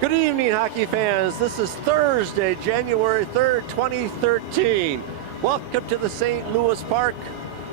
Good evening, hockey fans. This is Thursday, January 3rd, 2013. Welcome to the St. Louis Park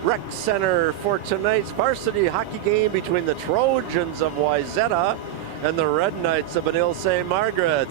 Rec Center for tonight's varsity hockey game between the Trojans of Wayzata and the Red Knights of Benilde-St. Margaret.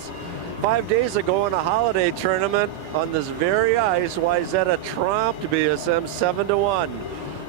5 days ago in a holiday tournament on this very ice, Wayzata tromped BSM 7-1.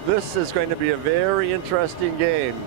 This is going to be a very interesting game.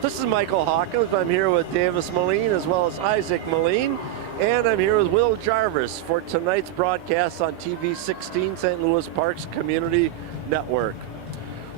This is Michael Hawkins. I'm here with Davis Moline as well as Isaac Moline. And I'm here with Will Jarvis for tonight's broadcast on TV 16, St. Louis Parks Community Network.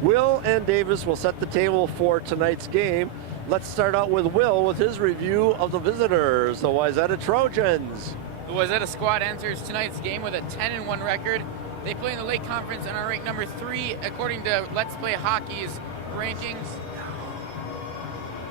Will and Davis will set the table for tonight's game. Let's start out with Will with his review of the visitors, the Wayzata Trojans. The Wayzata squad enters tonight's game with a 10-1 record. They play in the Lake Conference and are ranked number 3 according to Let's Play Hockey's rankings.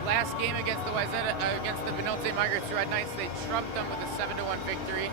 Last game against the the Benilde-St. Margaret's Red Knights, they trumped them with a 7-1 victory.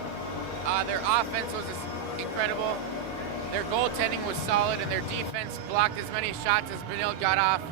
Their offense was incredible. Their goaltending was solid, and their defense blocked as many shots as Benilde got off.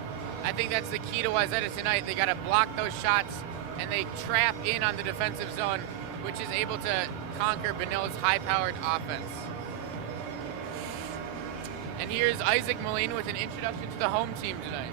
I think that's the key to Wayzata tonight. They got to block those shots, and they trap in on the defensive zone, which is able to conquer Benilde's high-powered offense. And here's Isaac Moline with an introduction to the home team tonight.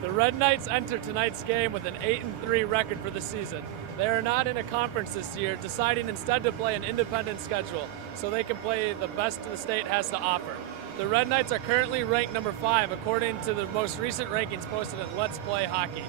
The Red Knights enter tonight's game with an 8-3 record for the season. They are not in a conference this year, deciding instead to play an independent schedule so they can play the best the state has to offer. The Red Knights are currently ranked number 5 according to the most recent rankings posted at Let's Play Hockey.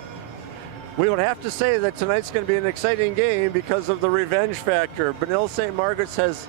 We would have to say that tonight's going to be an exciting game because of the revenge factor. Benilde-St. Margaret's has,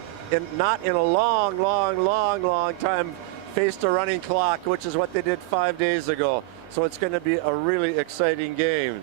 not in a long time, faced a running clock, which is what they did 5 days ago. So it's going to be a really exciting game.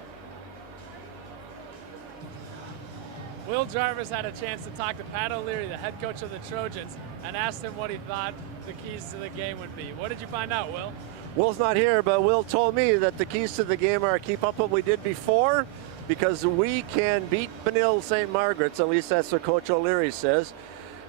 Will Jarvis had a chance to talk to Pat O'Leary, the head coach of the Trojans, and asked him what he thought the keys to the game would be. What did you find out, Will? Will's not here, but Will told me that the keys to the game are keep up what we did before, because we can beat Benilde-St. Margaret's, at least that's what Coach O'Leary says.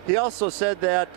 He also said that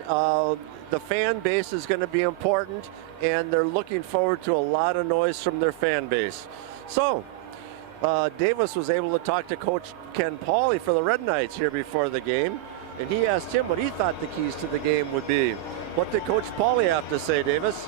the fan base is going to be important, and they're looking forward to a lot of noise from their fan base. So, Davis was able to talk to Coach Ken Pauley for the Red Knights here before the game, and he asked him what he thought the keys to the game would be. What did Coach Pauley have to say, Davis?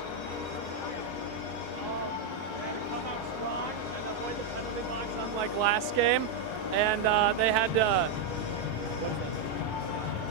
Come out strong and avoid the penalty box unlike last game, and they had to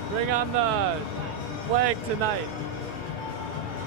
bring on the flag tonight.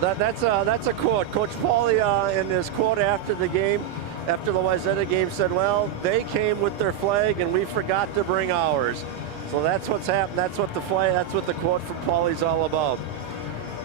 That's a quote. Coach Pauley in his quote after the game, after the Wayzata game, said, well, they came with their flag and we forgot to bring ours. So that's what's happened. That's what the quote from Pauley's all about.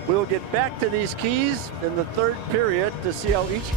We'll get back to these keys in the third period to see how each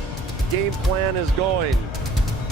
game plan is going.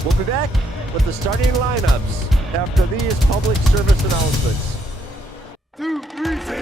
We'll be back with the starting lineups after these public service announcements.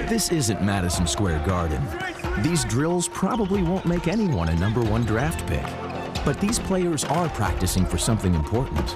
This isn't Madison Square Garden. These drills probably won't make anyone a #1 draft pick. But these players are practicing for something important.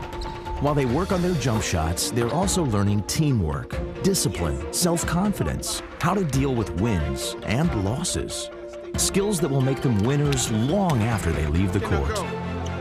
While they work on their jump shots, they're also learning teamwork, discipline, self-confidence, how to deal with wins and losses. Skills that will make them winners long after they leave the court.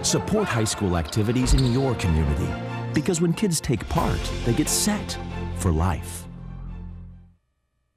Support high school activities in your community, because when kids take part, they get set for life.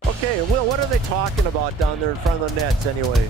Okay, Will, what are they talking about down there in front of the nets anyway?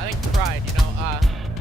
I think pride,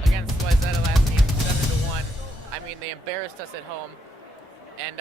against Wayzata last game, 7-1. I mean, they embarrassed us at home, and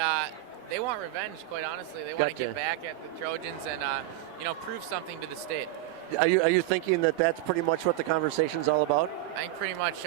they want revenge, quite honestly. They want to get back at the Trojans and, prove something to the state. Are you thinking that that's pretty much what the conversation's all about? I think pretty much,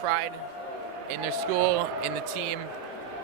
pride in their school, in the team,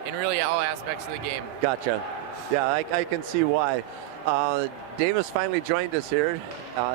in really all aspects of the game. Gotcha. Yeah, I can see why. Davis finally joined us here,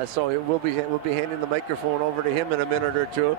so we'll be handing the microphone over to him in a minute or two.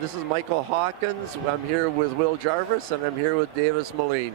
This is Michael Hawkins. I'm here with Will Jarvis, and I'm here with Davis Moline.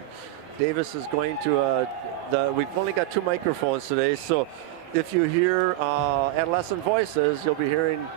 Davis is going to, we've only got 2 microphones today, so if you hear adolescent voices, you'll be hearing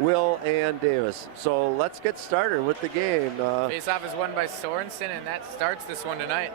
Will and Davis. So let's get started with the game. Face-off is won by Sorensen, and that starts this one tonight.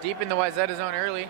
Deep in the Wayzata zone early.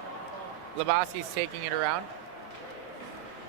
Lebowski's taking it around.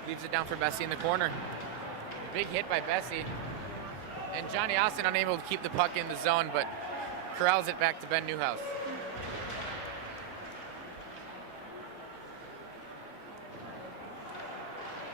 Leaves it down for Bessie in the corner. Big hit by Bessie. And Johnny Austin unable to keep the puck in the zone, but corrals it back to Ben Newhouse.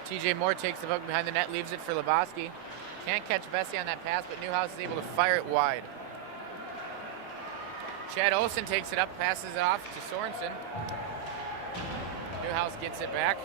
TJ Moore takes the puck behind the net, leaves it for Lebowski. Can't catch Bessie on that pass, but Newhouse is able to fire it wide. Chad Olsen takes it up, passes it off to Sorensen. Newhouse gets it back.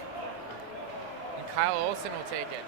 And Kyle Olsen will take it.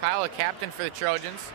Kyle, a captain for the Trojans.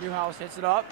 Newhouse hits it up.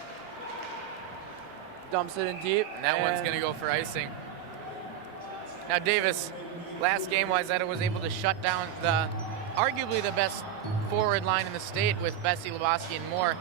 Dumps it in deep. And that one's going to go for icing. Now, Davis, last game, Wayzata was able to shut down arguably the best forward line in the state with Bessie, Lebowski, and Moore.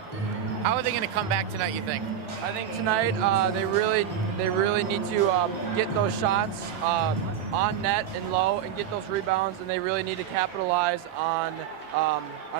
How are they going to come back tonight, you think? I think tonight they really need to get those shots on net and low and get those rebounds, and they really need to capitalize on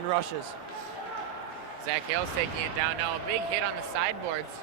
rushes. Zach Hale's taking it down now. A big hit on the sideboards.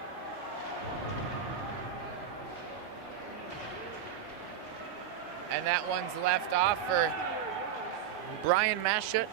And that one's left off for Brian Mahu.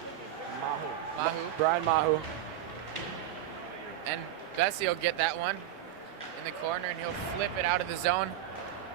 Brian Mahu. And Bessie will get that one in the corner, and he'll flip it out of the zone.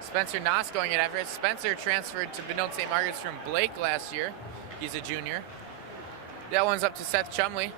Spencer Noss going at Everett. Spencer transferred to Benilde-St. Margaret's from Blake last year. He's a junior. That one's up to Seth Chumley.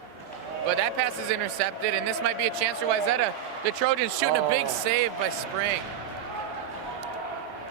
But that pass is intercepted, and this might be a chance for Wayzata. The Trojans shooting a big save by Spring.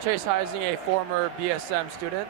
Chase Heising, a former BSM student,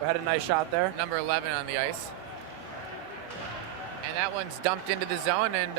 had a nice shot there. Number 11 on the ice. And that one's dumped into the zone, and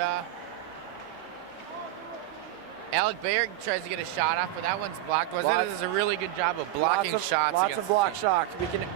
Alec Baird tries to get a shot off, but that one's blocked. Wayzata does a really good job of blocking shots. Lots of block shots. We can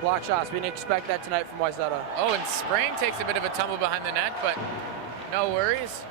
block shots. We can expect that tonight from Wayzata. Oh, and Spring takes a bit of a tumble behind the net, but no worries.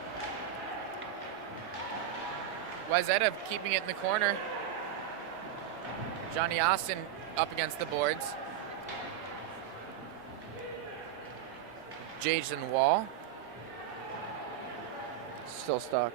Wayzata keeping it in the corner. Johnny Austin up against the boards. Jason Wall. Still stuck.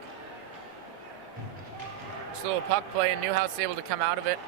Just a little puck play, and Newhouse is able to come out of it.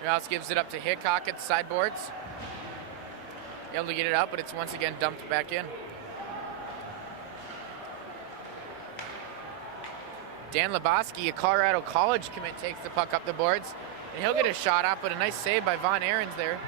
Newhouse gives it up to Hickok at the sideboards. Able to get it out, but it's once again dumped back in. Dan Lebowski, a Colorado College commit, takes the puck up the boards, and he'll get a shot off, but a nice save by Von Ahrens there.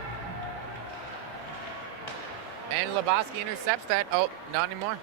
And Lebowski intercepts that. Oh, not anymore.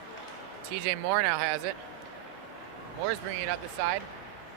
TJ Moore now has it. Moore's bringing it up the side.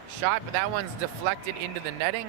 Shot, but that one's deflected into the netting.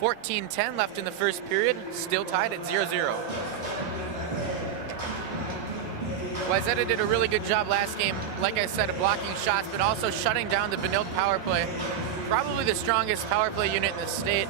14-10 left in the first period. Still tied at 0-0. Wayzata did a really good job last game, like I said, of blocking shots, but also shutting down the Benilde power play. Probably the strongest power play unit in the state.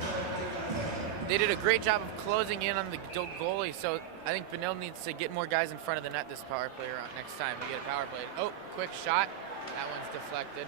They did a great job of closing in on the goalie, so I think Benilde needs to get more guys in front of the net this power play around next time we get a power play. Oh, quick shot. That one's deflected.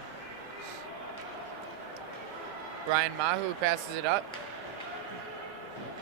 Brian Mahu passes it up.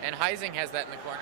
And Heising has that in the corner.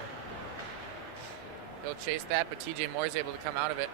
He'll chase that, but TJ Moore's able to come out of it.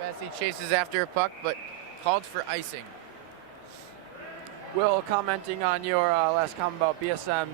Bessie chases after a puck, but called for icing. Will, commenting on your last comment about BSM,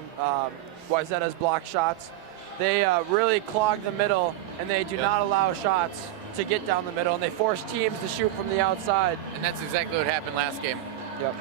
Wayzata's block shots, they really clog the middle, and they do not allow shots to get down the middle, and they force teams to shoot from the outside. And that's exactly what happened last game. Yep.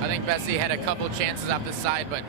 I think Bessie had a couple chances off the side, but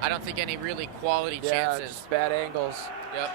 I don't think any really quality Yeah, chances. just bad angles. Yep.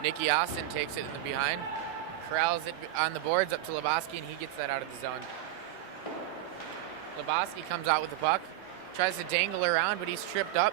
Nicky Austin takes it in the behind. Corrals it on the boards up to Lebowski, and he gets that out of the zone. Lebowski comes out with the puck. Tries to dangle around, but he's tripped up.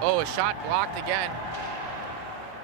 Oh, a shot blocked again.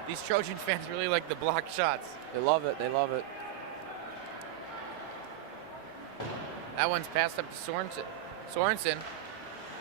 These Trojan fans really like the blocked shots. They love it. They love it. That one's passed up to Sorensen.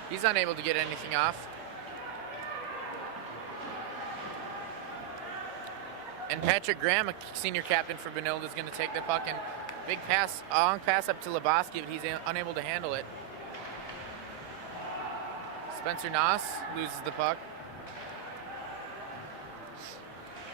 He's unable to get anything off. And Patrick Graham, a senior captain for Benilde, is going to take the puck, and big pass, long pass up to Lebowski, but he's unable to handle it. Spencer Noss loses the puck.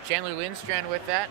Chandler Lindstrand with that.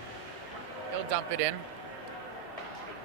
He'll dump it in.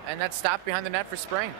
And that's stopped behind the net for Spring.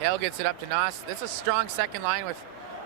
Hale gets it up to Noss. This is a strong second line with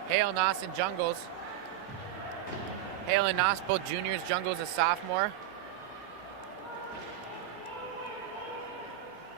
Hale, Noss, and Jungles. Hale and Noss, both juniors. Jungle's a sophomore.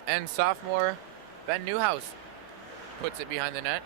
And sophomore Ben Newhouse puts it behind the net.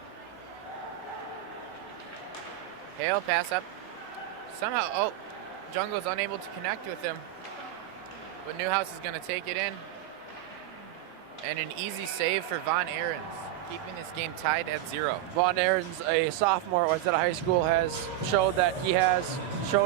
Hale, pass up. Somehow, oh, Jungle's unable to connect with him. But Newhouse is going to take it in. And an easy save for Von Ahrens, keeping this game tied at 0. Von Ahrens, a sophomore at Wayzata High School, has showed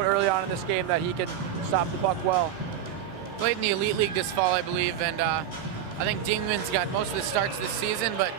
early on in this game that he can stop the puck well. Played in the Elite League this fall, I believe, and I think Dingman's got most of the starts this season, but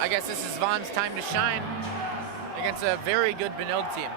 I guess this is Von's time to shine against a very good Benilde team.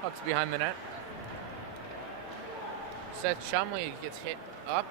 Puck's behind the net. Seth Chumley gets hit up,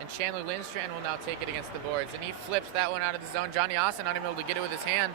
and Chandler Lindstrand will now take it against the boards, and he flips that one out of the zone. Johnny Austin unable to get it with his hand,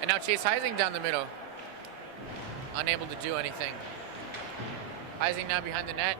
and now Chase Heising down the middle, unable to do anything. Heising now behind the net.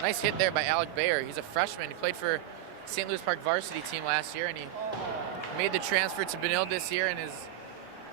Nice hit there by Alec Bayer. He's a freshman. He played for St. Louis Park varsity team last year, and he made the transfer to Benilde this year and has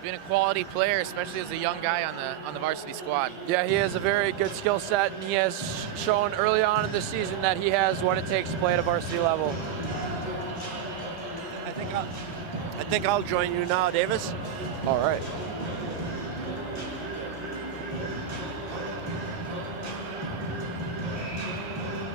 been a quality player, especially as a young guy on the varsity squad. Yeah, he has a very good skill set, and he has shown early on in the season that he has what it takes to play at a varsity level. I think I'll join you now, Davis. All right.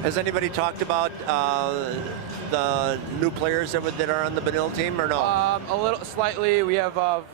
Has anybody talked about the new players that are on the Benilde team, or no? A little, slightly. We have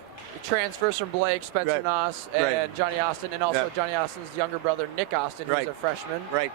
transfers from Blake, Spencer Noss, and Johnny Austin, and also Johnny Austin's younger brother, Nick Austin, who's a freshman. Right.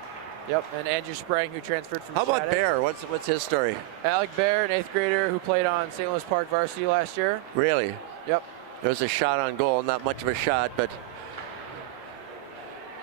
Yep, and Andrew Sprang, who transferred from How about Shattuck. Bear? What's his story? Alec Baer, an 8th grader who played on St. Louis Park varsity last year. Really? Yep. There was a shot on goal, not much of a shot, but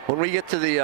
when we get to the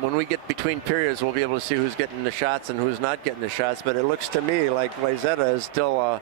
when we get between periods, we'll be able to see who's getting the shots and who's not getting the shots. But it looks to me like Wayzata is still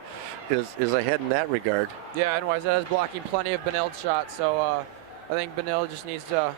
is ahead in that regard. Yeah, and Wayzata is blocking plenty of Benilde shots, so I think Benilde just needs to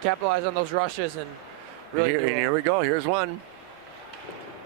capitalize on those rushes and really. Here we go. Here's one.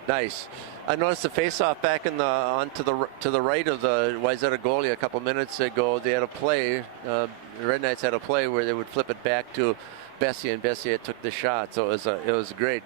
Nice. I noticed the face-off back in to the right of the Wayzata goalie a couple minutes ago. They had a play. The Red Knights had a play where they would flip it back to Bessier, and Bessier took the shot. So it was great.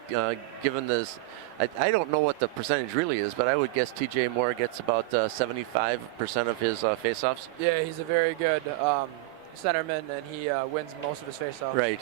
Given this, I don't know what the percentage really is, but I would guess TJ Moore gets about 75% of his face-offs. Yeah, he's a very good centerman, and he wins most of his face-offs. Right.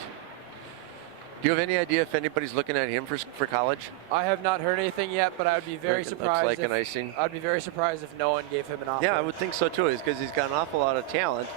Do you have any idea if anybody's looking at him for college? I have not heard anything yet, but I would be very surprised. Like an icing. I'd be very surprised if no one gave him an offer. Yeah, I would think so too. Because he's got an awful lot of talent.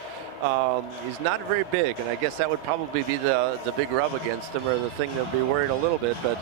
He's not very big, and I guess that would probably be the big rub against him, or the thing that would be worried a little bit. But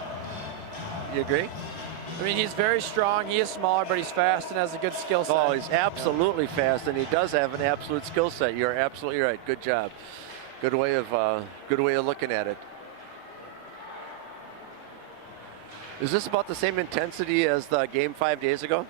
you agree? I mean, he's very strong. He is smaller, but he's fast and has a good skill set. Oh, he's absolutely fast, and he does have an absolute skill set. You're absolutely right. Good job. Good way of looking at it. Is this about the same intensity as the game 5 days ago?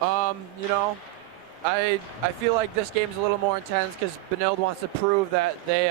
You know, I feel like this game's a little more intense because Benilde wants to prove that they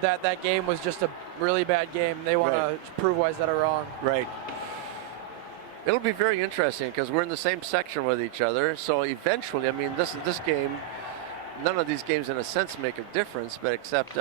that game was just a really bad game. They want to prove Wayzata wrong. Right. It'll be very interesting because we're in the same section with each other. So eventually, I mean, this game, none of these games in a sense make a difference, but except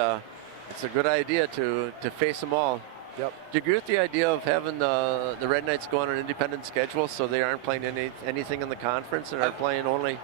it's a good idea to face them all. Yep. Do you agree with the idea of having the Red Knights go on an independent schedule so they aren't playing anything in the conference and are playing only?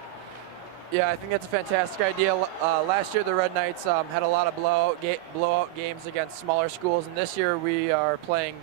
Yeah, I think that's a fantastic idea. Last year, the Red Knights had a lot of blowout games against smaller schools, and this year we are playing.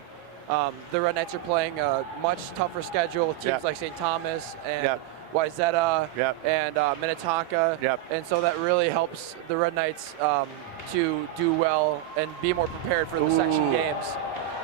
The Red Knights are playing a much tougher schedule with teams like St. Thomas and Wayzata and Minnetonka, and so that really helps the Red Knights to do well and be more prepared for the section games.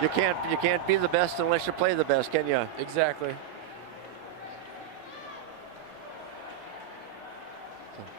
You can't be the best unless you play the best, can you? Exactly.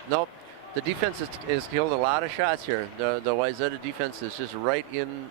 Nope. The defense has killed a lot of shots here. The Wayzata defense is just right in.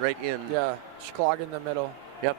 Yeah, just clogging the middle. Yep.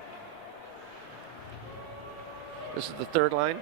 This is the third line?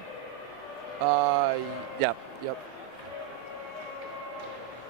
Yep.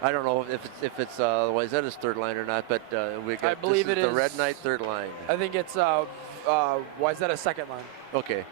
I don't know if it's Wayzata's third line or not, but I believe it is the Red Knight third line. I think it's Wayzata's second line. Okay.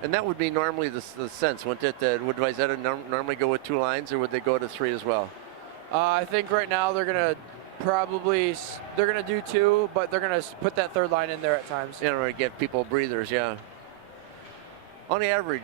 And that would be normally the sense, wouldn't it? Would Wayzata normally go with 2 lines, or would they go to 3 as well? I think right now they're gonna do 2, but they're gonna put that third line in there at times. In order to give people breathers, yeah. On average,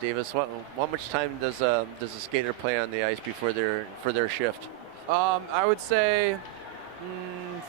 Davis, what much time does a skater play on the ice before their shift? I would say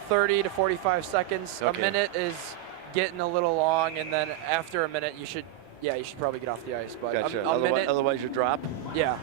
30 to 45 seconds. Okay. A minute is getting a little long, and then after a minute, you should probably get off the ice. But Gotcha. a minute, Otherwise you drop? yeah,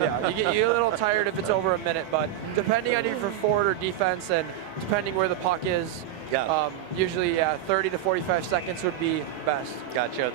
yeah. You get a little tired if it's over a minute, but depending on if you're forward or defense, and depending where the puck is, Yeah. usually 30 to 45 seconds would be best. Gotcha.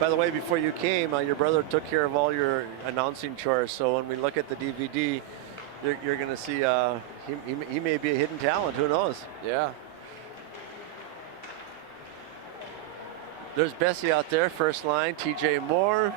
By the way, before you came, your brother took care of all your announcing chores. So when we look at the DVD, you're going to see he may be a hidden talent. Who knows? Yeah. There's Bessie out there, first line. TJ Moore.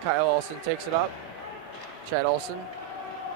Kyle Olsen takes it up. Chad Olsen.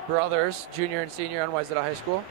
Brothers, junior and senior on Wayzata High School.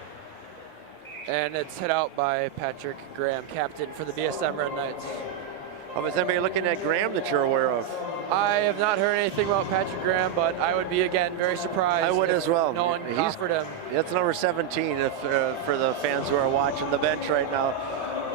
And it's hit out by Patrick Graham, captain for the BSM Red Knights. Is anybody looking at Graham that you're aware of? I have not heard anything about Patrick Graham, but I would be, again, very surprised. I would as well. No one offered him. That's number 17 for the fans who are watching the bench right now.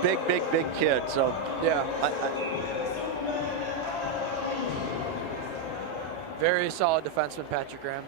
Big kid. So Yeah. Very solid defenseman, Patrick Graham.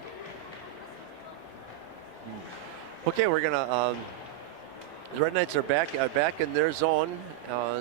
Okay, we're gonna. The Red Knights are back in their zone.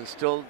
Still,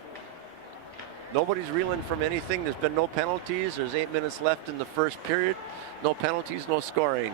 nobody's reeling from anything. There's been no penalties. There's 8 minutes left in the first period. No penalties, no scoring.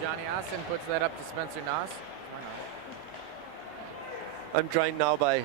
Johnny Austin puts that up to Spencer Noss. I'm joined now by,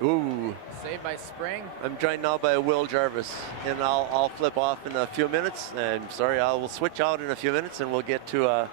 Saved by Spring. I'm joined now by Will Jarvis, and I'll flip off in a few minutes. I'm sorry, we'll switch out in a few minutes, and we'll get to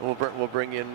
we'll bring in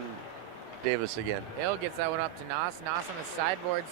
Davis again. Hill gets that one up to Noss. Noss on the sideboards.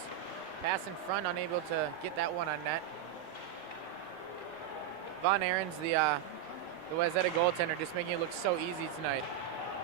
Pass in front, unable to get that one on net. Von Aaron's the Wayzata goaltender, just making it look so easy tonight.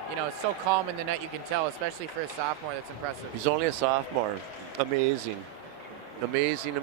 You know, it's so calm in the net, you can tell, especially for a sophomore. That's impressive. He's only a sophomore. Amazing. Amazing.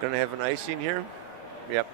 Gonna have an icing here. Yep.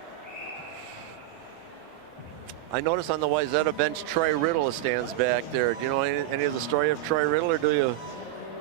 I noticed on the Wayzata bench, Troy Riddle stands back there. Do you know any of the story of Troy Riddle, or do you?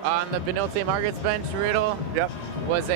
On the Benilde-St. Margaret's bench, Riddle Yep. was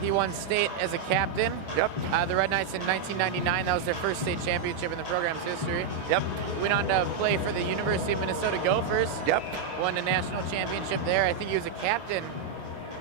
he won state as a captain. Yep. The Red Knights in 1999, that was their first state championship in the program's history. Yep. Went on to play for the University of Minnesota Gophers. Yep. Won the national championship there. I think he was a captain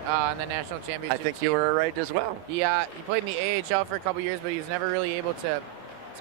on the national championship I think team. you were right as well. He played in the AHL for a couple years, but he was never really able to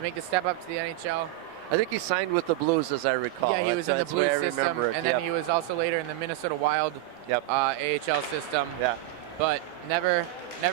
make the step up to the NHL. I think he signed with the Blues, as I recall. Yeah, he was in the That's way I Blues system, remember it. and then Yep. he was also later in the Minnesota Wild Yep. AHL system. Yeah. But never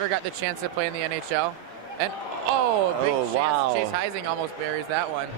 got the chance to play in the NHL. And big chance. Wow. Chase Heising almost buries that one.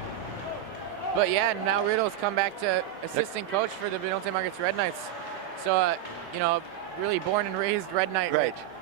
But yeah, now Riddle's come back to assistant coach for the Benilde-St. Margaret's Red Knights. So really born and raised Red Knight,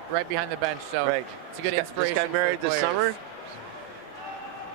right behind the bench. So Right. it's a good This inspiration. guy married for the this players. summer.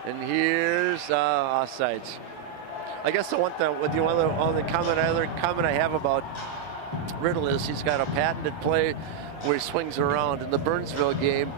And here's offsides. I guess the other comment I have about Riddle is he's got a patented play where he swings around. In the Burnsville game,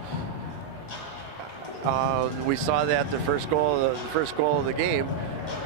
we saw that the first goal of the game,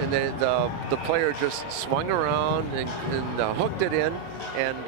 and the player just swung around and hooked it in, and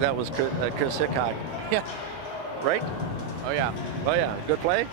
that was Chris Hickok. Yeah. Right? Oh yeah. Oh yeah, good play.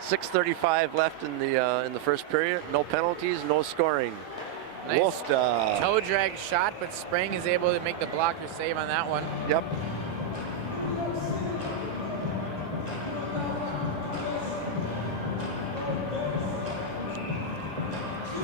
6:35 left in the first period. No penalties, no scoring. Nice Wolf. toe drag shot, but Spring is able to make the blocker save on that one. Yep.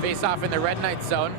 Face off in the Red Knight zone.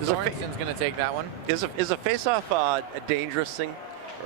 Is a Sorensen's going to take that one. Is a face-off a dangerous thing,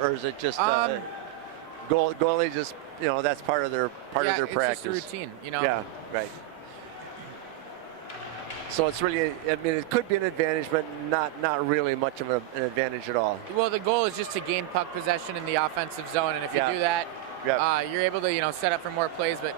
or is it just goalie just that's part of their practice? It's just a routine, Yeah, right. So it's really, I mean, it could be an advantage, but not really much of an advantage at all. Well, the goal is just to gain puck possession in the offensive zone, and if you do that, you're able to set up for more plays. But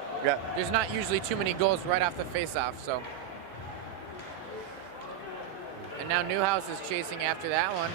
there's not usually too many goals right off the face-off. So, and now Newhouse is chasing after that one.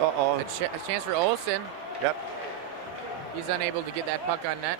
Uh-oh. A chance for Olsen. Yep. He's unable to get that puck on net.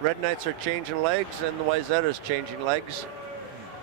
Red Knights are changing legs, and the Wayzata's changing legs.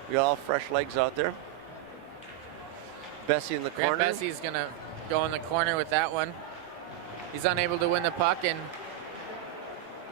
We got all fresh legs out there. Bessie in the Grant corner. Bessie's gonna go in the corner with that one. He's unable to win the puck, and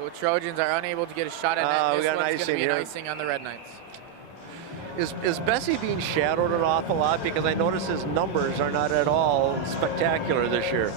the Trojans are unable to get a shot at net. We This got an one's gonna icing be an here. icing on the Red Knights. Is Bessie being shadowed an awful lot? Because I notice his numbers are not at all spectacular this year.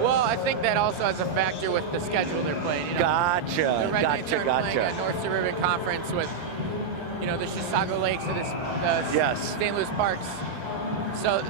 Well, I think that also has a factor with the schedule they're playing. You know, Gotcha, the Red Knights gotcha, aren't playing a gotcha. North Suburban Conference with, you know, the Chisago Lakes or the Yes. St. Louis Parks. So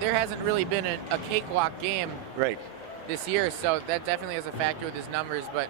there hasn't really been a cakewalk game Right. this year, so that definitely has a factor with his numbers. But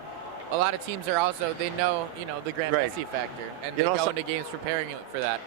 a lot of teams are also, they know, you know, the Grant Right. Bessie factor, and You they know, go so- into games preparing for that.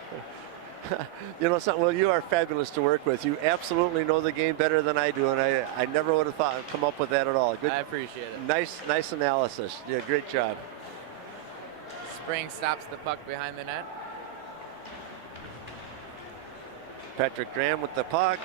You know something, well, you are fabulous to work with. You absolutely know the game better than I do, and I never would have thought I'd come up with that at all. Good, I appreciate it. nice analysis. Yeah, great job. Spring stops the puck behind the net. Patrick Graham with the puck.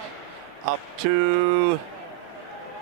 Up to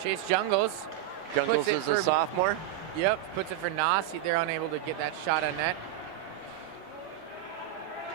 Chase Jungles. Jungles Puts it is a for- sophomore. Yep, puts it for Nos. They're unable to get that shot on net.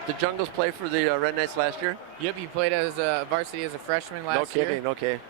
Did Jungles play for the Red Knights last year? Yep, he played as a varsity as a freshman No last year. kidding, okay.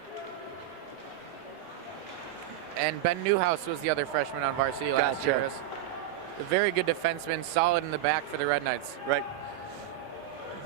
And Ben Newhouse was the other freshman on varsity last Gotcha. year. A very good defenseman, solid in the back for the Red Knights. Right.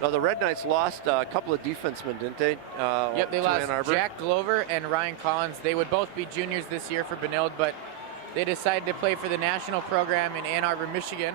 Now, the Red Knights lost a couple of defensemen, didn't they? Yep, they to lost Ann Arbor. Jack Glover and Ryan Collins. They would both be juniors this year for Benilde, but they decided to play for the national program in Ann Arbor, Michigan.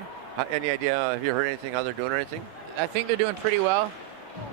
Any idea, have you heard anything, how they're doing or anything? I think they're doing pretty well.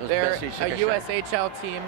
Those They're Bessie a took shot. USHL team,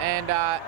and I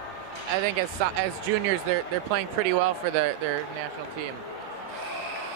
think as juniors they're playing pretty well for their national team.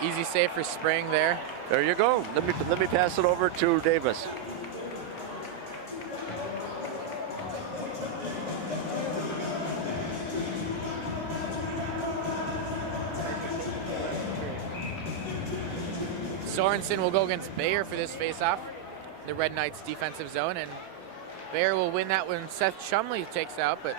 Easy save for Spring there. There you go. Let me pass it over to Davis. Sorensen will go against Bayer for this faceoff, the Red Knights defensive zone, and Bayer will win that when Seth Chumley takes out, but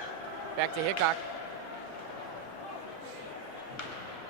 back to Hickok.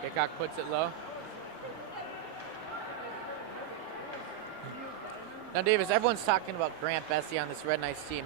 Hickok puts it low. Now, Davis, everyone's talking about Grant Bessie on this Red Knights team,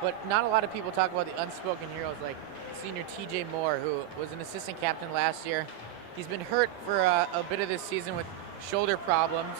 but not a lot of people talk about the unspoken heroes like senior TJ Moore, who was an assistant captain last year. He's been hurt for a bit of this season with shoulder problems,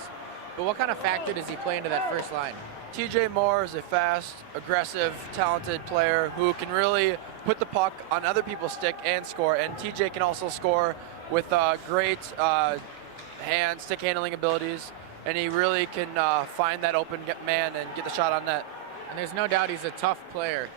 but what kind of factor does he play into that first line? TJ Moore is a fast, aggressive, talented player who can really put the puck on other people's stick and score. And TJ can also score with great stick handling abilities. And he really can find that open man and get the shot on net. And there's no doubt he's a tough player.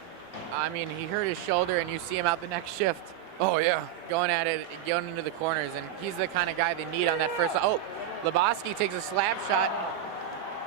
I mean, he hurt his shoulder, and you see him out the next shift. Oh, yeah. Going at it, going into the corners, and he's the kind of guy they need on that first. Oh, Lebowski takes a slap shot.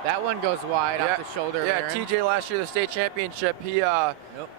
That one goes wide off the shoulder. Yeah, of Aaron. TJ last year, the state championship, he Nope.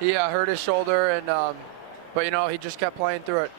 hurt his shoulder, and but you know he just kept playing through it.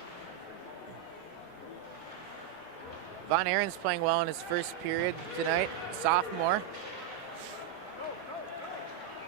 Von Aaron's playing well in his first period tonight, sophomore.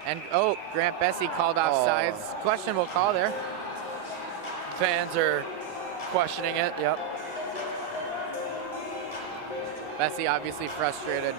And oh, Grant Bessie called offsides. Questionable call there. Fans are questioning it. Yep. Bessie obviously frustrated.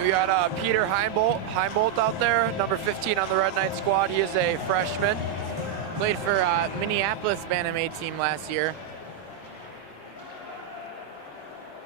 We got Peter Heimbolt out there, number 15 on the Red Knight squad. He is a freshman. Played for Minneapolis Bantam A team last year.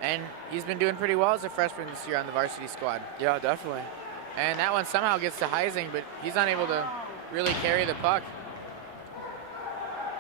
And he's been doing pretty well as a freshman this year on the varsity squad. Yeah, definitely. And that one somehow gets to Heising, but he's unable to really carry the puck.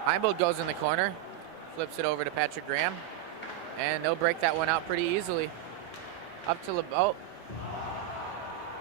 Heimbold goes in the corner, flips it over to Patrick Graham, and they'll break that one out pretty easily. Up to LeBeau.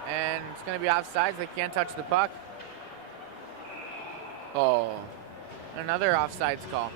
And it's going to be offsides. They can't touch the puck. Oh, another offsides call.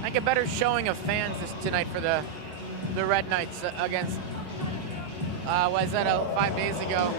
I think a better showing of fans tonight for the Red Knights against Wayzata 5 days ago.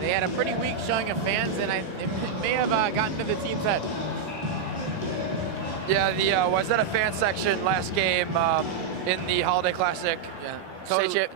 They had a pretty weak showing of fans, and it may have gotten to the team's head. Yeah, the Wayzata fan section last game in the Holiday Classic. Yeah,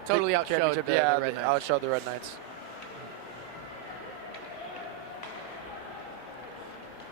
Totally outshowed the Red Knights. Outshowed the Red Knights.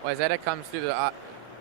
Wayzata comes through the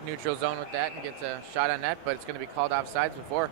neutral zone with that and gets a shot on net, but it's going to be called offsides before.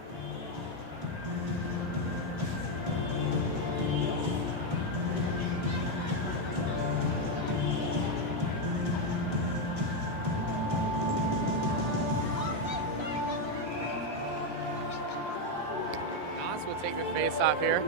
Nas will take the face off here.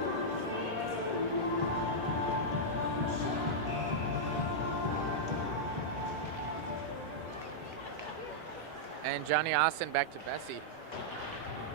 And Johnny Austin back to Bessie.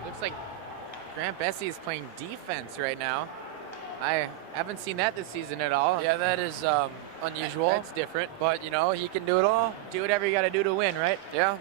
Looks like Grant Bessie is playing defense right now. I haven't seen that this season at all. Yeah, that is unusual. That's different. But, you know, he can do it all. Do whatever you got to do to win, right? Yeah.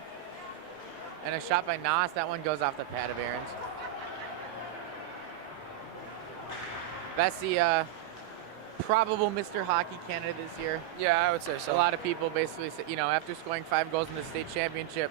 And a shot by Nas. That one goes off the pad of Aaron's. Bessie, probable Mr. Hockey candidate this year. Yeah, I would say so. A lot of people basically say, you know, after scoring 5 goals in the state championship,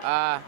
I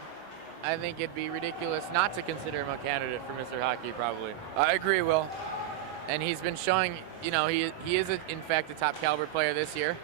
think it'd be ridiculous not to consider him a candidate for Mr. Hockey, probably. I agree, Will. And he's been showing, you know, he is, in fact, a top caliber player this year.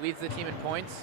Leads the team in points.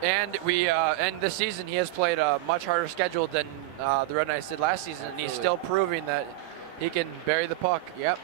And and this season he has played a much harder schedule than the Red Knights did last season. Absolutely. And he's still proving that he can bury the puck. Yep.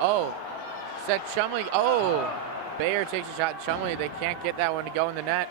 Oh, said Chumley. Oh, Bayer takes a shot at Chumley. They can't get that one to go in the net.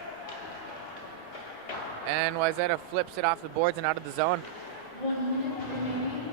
And Wayzata flips it off the boards and out of the zone.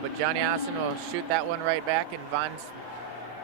But Johnny Austin will shoot that one right back, and Vaughn's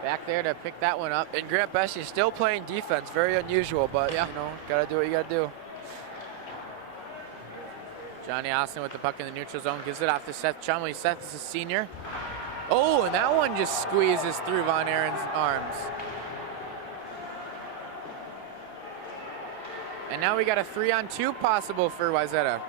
back there to pick that one up. And Grant Bessie still playing defense, very unusual, but yeah, you know, gotta do what you gotta do. Johnny Austin with the puck in the neutral zone, gives it off to Seth Chumley. Seth is a senior. Oh, and that one just squeezes through Von Aaron's arms. And now we got a 3-on-2 possible for Wayzata.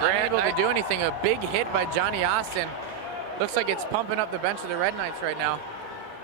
Unable to do anything. A big hit by Johnny Austin. Looks like it's pumping up the bench of the Red Knights right now.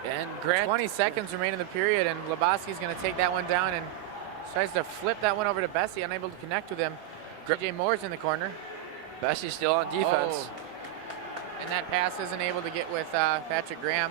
And Grant, 20 seconds remain in the period, and Lebowski's going to take that one down and tries to flip that one over to Bessie, unable to connect with him. J.J. Moore's in the corner. Bessie's still on defense. Oh. And that pass isn't able to get with Patrick Graham.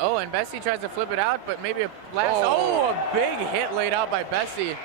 Oh, and Bessie tries to flip it out, but maybe a last. Oh, a big hit laid out by Bessie.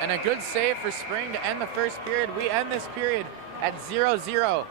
And a good save for Spring to end the first period. We end this period at 0-0.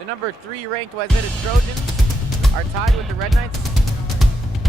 The number 3 ranked Wayzata Trojans are tied with the Red Knights.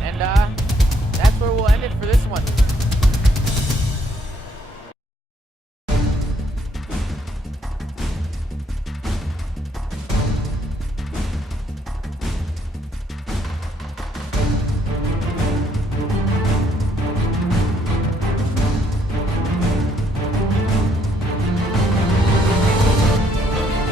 And that's where we'll end it for this one.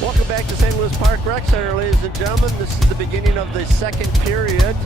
Welcome back to St. Louis Park Rec Center, ladies and gentlemen. This is the beginning of the second period.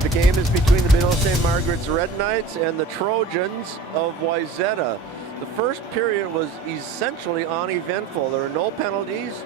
The game is between the Benilde-St. Margaret's Red Knights and the Trojans of Wayzata. The first period was essentially uneventful. There were no penalties,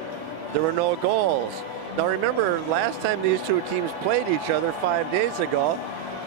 there were no goals. Now remember, last time these two teams played each other 5 days ago,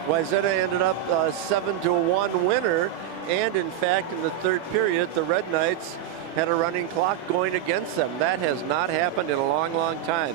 Wayzata ended up 7-1 winner, and in fact in the third period the Red Knights had a running clock going against them. That has not happened in a long, long time.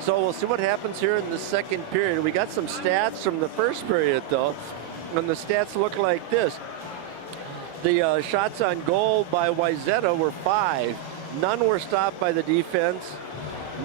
So we'll see what happens here in the second period. We got some stats from the first period though, and the stats look like this. The shots on goal by Wayzata were 5. None were stopped by the defense.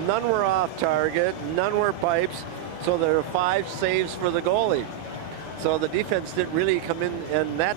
None were off target. None were pipes. So there are 5 saves for the goalie. So the defense didn't really come in that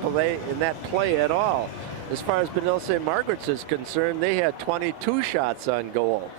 play at all. As far as Benilde-St. Margaret's is concerned, they had 22 shots on goal.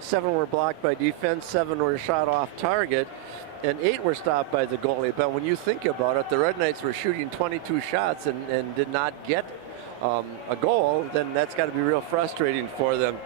7 were blocked by defense, 7 were shot off target, and 8 were stopped by the goalie. But when you think about it, the Red Knights were shooting 22 shots and did not get a goal, then that's got to be real frustrating for them.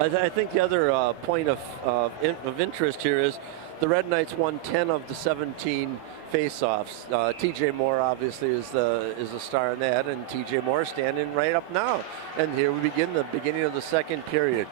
I think the other point of interest here is the Red Knights won 10 of the 17 face-offs. TJ Moore obviously is the star in that, and TJ Moore standing right up now. And here we begin the beginning of the second period.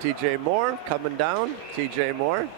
TJ Moore coming down, TJ Moore,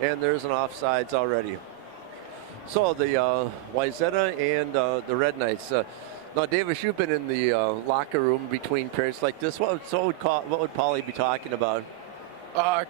and there's an offsides already. So the Wayzata and the Red Knights. Now, Davis, you've been in the locker room between periods like this. What would Paulie be talking about?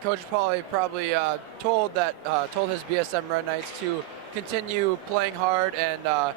Coach Paulie probably told his BSM Red Knights to continue playing hard and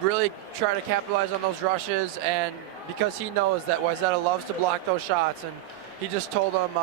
really try to capitalize on those rushes, and because he knows that Wayzata loves to block those shots, and he just told them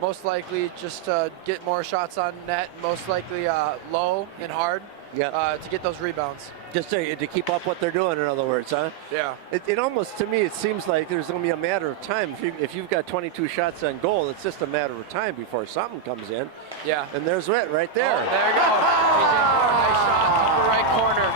most likely just get more shots on net, most likely low and hard, to get those rebounds. Just to keep up what they're doing, in other words, huh? Yeah. It almost, to me, it seems like there's going to be a matter of time. If you've got 22 shots on goal, it's just a matter of time before something comes in. Yeah. And there's it right there. Oh, there you go. TJ Moore, nice shot, upper right corner.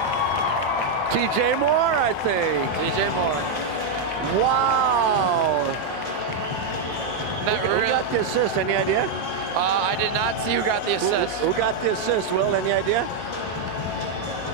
TJ Moore, I think. TJ Moore. Wow. That Who got the assist? Any idea? I did not see who got the assist. Who got the assist, Will? Any idea?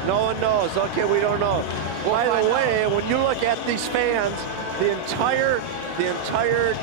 No one knows. Okay, we don't know. By the way, when you look at these fans, the entire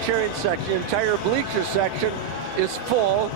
cheering section, the entire bleacher section is full,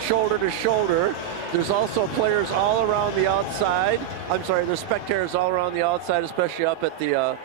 shoulder to shoulder. There's also players all around the outside. I'm sorry, there's spectators all around the outside, especially up at the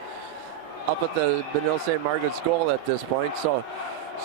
Benilde-St. Margaret's goal at this point. So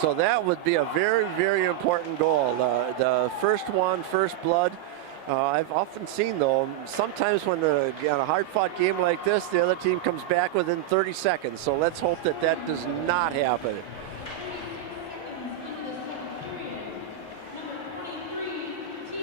that would be a very, very important goal. The first one, first blood. I've often seen, though, sometimes when on a hard-fought game like this, the other team comes back within 30 seconds. So let's hope that does not happen.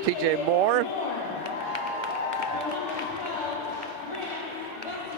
TJ Moore.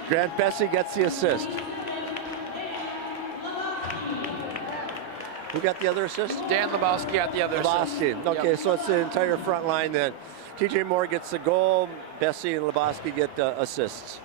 Grant Bessie gets the assist. Who got the other assist? Dan Lebowski got the other assist. Okay, yep. so it's the entire front line then. TJ Moore gets the goal. Bessie and Lebowski get assists.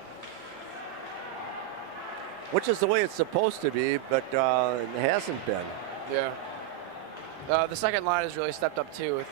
Which is the way it's supposed to be, but it hasn't been. Yeah. The second line has really stepped up too with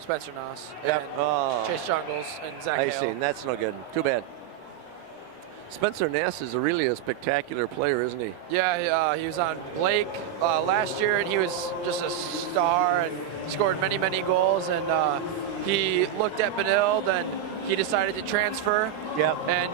Spencer Noss and Chase Jungles and Zach Hale. I see, and that's no good. Too bad. Spencer Nass is really a spectacular player, isn't he? Yeah, he was on Blake last year, and he was just a star and scored many, many goals. And he looked at Benilde, and he decided to transfer. Yep. And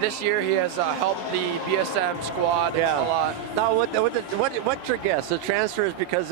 this year, he has helped the BSM squad a lot. Now, what's your guess? The transfer is because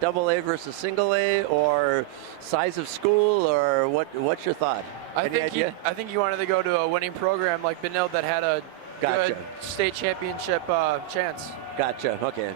double A versus single A, or size of school, or what's your thought? I think he wanted to go to a winning program like Benilde that had a good state championship chance. Gotcha. Okay.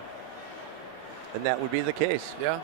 And that would be the case. Yeah.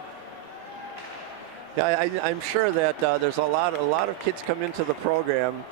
Yeah, I'm sure that there's a lot of kids come into the program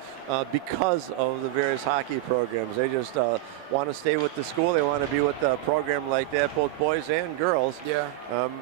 because of the various hockey programs. They just want to stay with the school. They want to be with a program like that, both boys and girls. Yeah.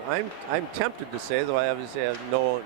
I'm tempted to say, though I obviously have no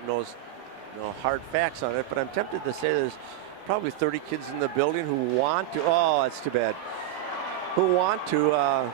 hard facts on it, but I'm tempted to say there's probably 30 kids in the building who want to. Oh, that's too bad. Who want to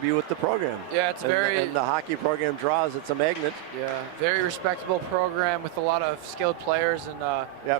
be with the program. Yeah, it's and the hockey program draws. It's a magnet. Yeah, very respectable program with a lot of skilled players, and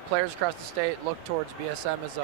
players across the state look towards BSM as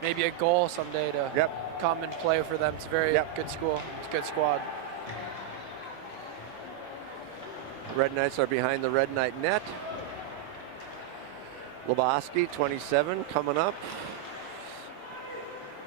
maybe a goal someday to come and play for them. It's a very good school. It's a good squad. Red Knights are behind the Red Knight net. Lebowski, 27, coming up.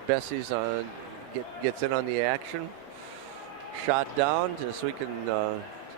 Bessie's gets in on the action. Shot down, just we can.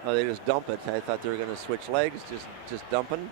They just dump it. I thought they were going to switch legs. Just dumping.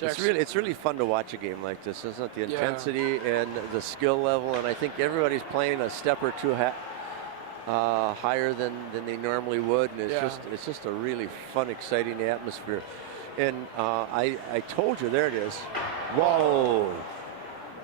It's really fun to watch a game like this, isn't it? The intensity and the skill level, and I think everybody's playing a step or two higher than they normally would, and it's just a really fun, exciting atmosphere. And I told you, there it is. Whoa,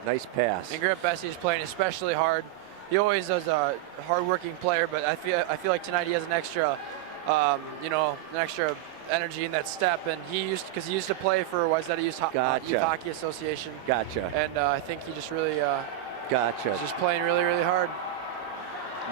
nice pass. And Grant Bessie is playing especially hard. He always is a hard-working player, but I feel like tonight he has an extra, an extra energy in that step, and he used to play for Wayzata Youth Hockey Association. Gotcha. And I think he just really is just playing really, really hard.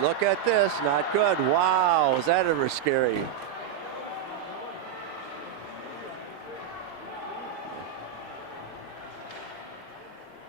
Look at this, not good. Wow, is that ever scary?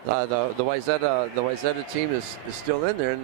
The Wayzata team is still in there, and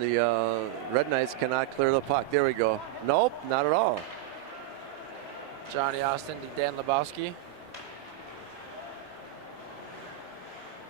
the Red Knights cannot clear the puck. There we go. Nope, not at all. Johnny Austin to Dan Lebowski.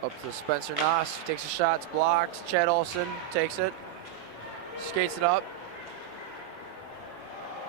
Up to Spencer Noss, takes a shot, it's blocked. Chad Olson takes it, skates it up,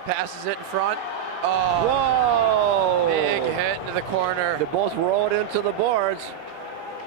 passes it in front. Oh, whoa! Big hit into the corner. They both rolled into the boards,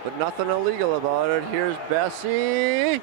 but nothing illegal about it. Here's Bessie.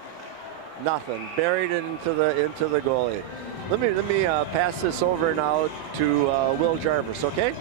Nothing. Buried it into the goalie. Let me pass this over now to Will Jarvis. Okay.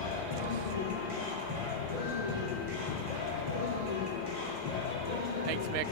Thanks, Mick.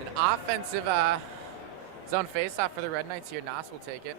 An offensive zone faceoff for the Red Knights here. Noss will take it.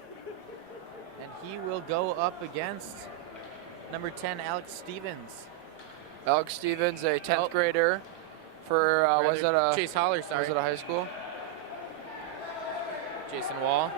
And he will go up against number 10, Alex Stevens. Alex Stevens, a 10th grader for, was that a Chase Holler, sorry. Was it a high school? Jason Wall.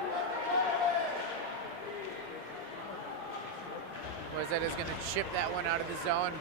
Wayzata is going to chip that one out of the zone.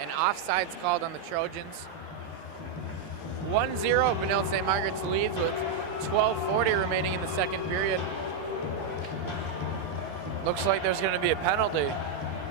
And offside's called on the Trojans. 1-0, Benilde-St. Margaret's leads with 12:40 remaining in the second period. Looks like there's going to be a penalty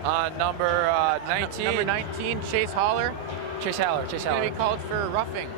on number 19. Number 19, Chase Haller. Chase Haller. He's going to be called for roughing.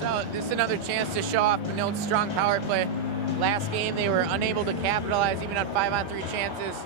So this is another chance to show off Benilde's strong power play. Last game, they were unable to capitalize even on 5-on-3 chances.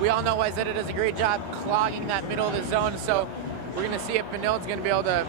We all know Wayzata does a great job clogging that middle of the zone, so we're going to see if Benilde's going to be able to,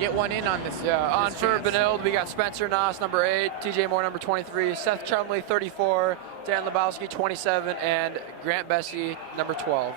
get one in on this. Yeah, on this for chance. Benilde, we got Spencer Noss, number 8, TJ Moore, number 23, Seth Chumley, 34, Dan Lebowski, 27, and Grant Bessie, number 12.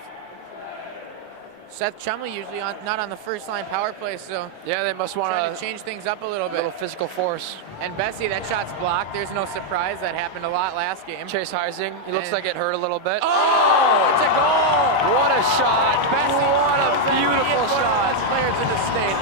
Seth Chumley usually not on the first line power play, so yeah, they must want to change things up a little bit. Little physical force. And Bessie, that shot's blocked. There's no surprise. That happened a lot last game. Chase Heising, he looks like it hurt a little bit. Oh, it's a goal! What a shot! Bessie, what a beautiful one of the shot! best players in the state.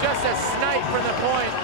Just a snipe from the point.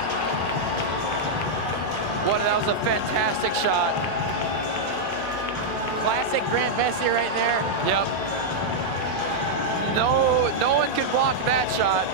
That was a fantastic shot. Classic Grant Bessie right there. Yep. No one could block that shot.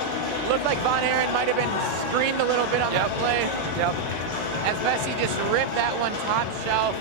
Looked like Von Aaron might have been screened a little bit on that play. Yep. As Bessie just ripped that one top shelf.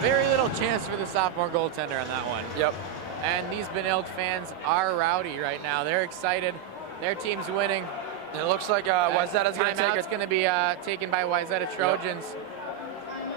Very little chance for the sophomore goaltender on that one. Yep. And these Benilde fans are rowdy right now. They're excited. Their team's winning. It looks like Wayzata's going to take it. Timeout's going to be taken by Wayzata Trojans. Yep.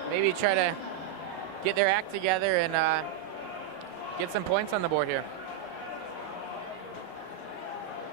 Maybe try to get their act together and get some points on the board here.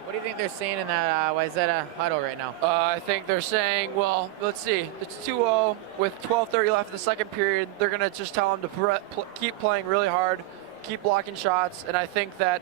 What do you think they're saying in that Wayzata huddle right now? I think they're saying, well, let's see. It's 2-0 with 12:30 left in the second period. They're going to just tell them to keep playing really hard, keep blocking shots, and I think that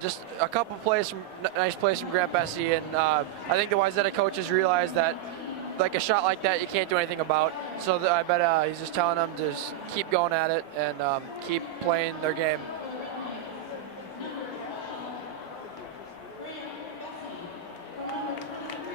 just a couple nice plays from Grant Bessie, and I think the Wayzata coaches realize that like a shot like that you can't do anything about. So I bet he's just telling them to just keep going at it and keep playing their game.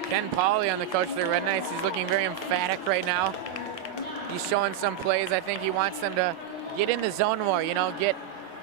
Ken Pauley on the coach of the Red Knights. He's looking very emphatic right now. He's showing some plays. I think he wants them to get in the zone more,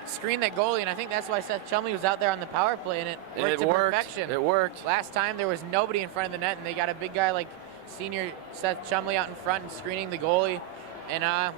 screen that goalie, and I think that's why Seth Chumley was out there on the power play, and it worked to perfection. It worked. Last time there was nobody in front of the net, and they got a big guy like senior Seth Chumley out in front and screening the goalie, and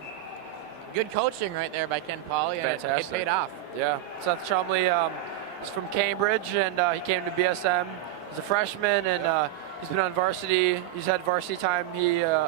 good coaching right there by Ken Pauley. Fantastic. It paid off. Yeah, Seth Chumley is from Cambridge, and he came to BSM as a freshman, and he's been on varsity. He's had varsity time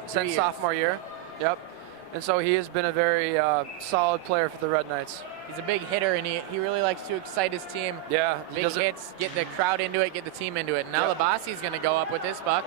since sophomore year. Yep. And so he has been a very solid player for the Red Knights. He's a big hitter, and he really likes to excite his team. Yeah. Big hits, get the crowd into it, get the team into it. Now Lebowski's going to go up with this puck,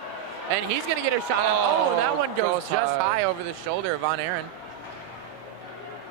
and he's going to get a shot. Oh, that one goes just high over the shoulder of Von Aaron.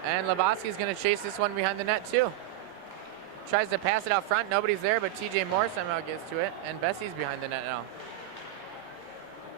And Lebowski's going to chase this one behind the net, too. Tries to pass it out front. Nobody's there, but TJ Moore somehow gets to it, and Bessie's behind the net now.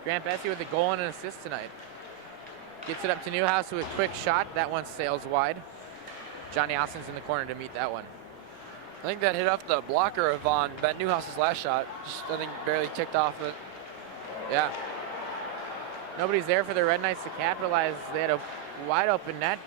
Grant Bessie with a goal and an assist tonight. Gets it up to Newhouse with a quick shot. That one sails wide. Johnny Austin's in the corner to meet that one. I think that hit off the blocker of on Ben Newhouse's last shot. Just, I think, barely ticked off it. Yeah. Nobody's there for the Red Knights to capitalize. They had a wide open net,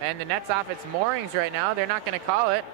and the net's off its moorings right now. They're not going to call it.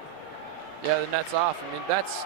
Yeah, the net's off. I mean, that's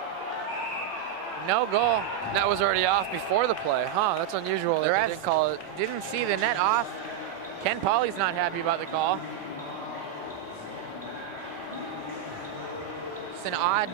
no goal. Net was already off before the play. Huh, that's unusual. They didn't call it. Didn't see the net off. Ken Pauly's not happy about the call. It's an odd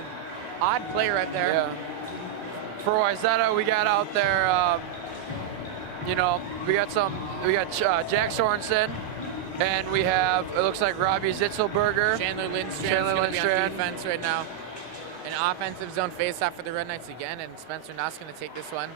play right there. Yeah. For Wayzata, we got out there, you know, we got Jack Sorensen, and we have, it looks like Robbie Zitzelberger. Chandler Lindstrand's going to be on defense right now. An offensive zone faceoff for the Red Knights again, and Spencer Nuss going to take this one.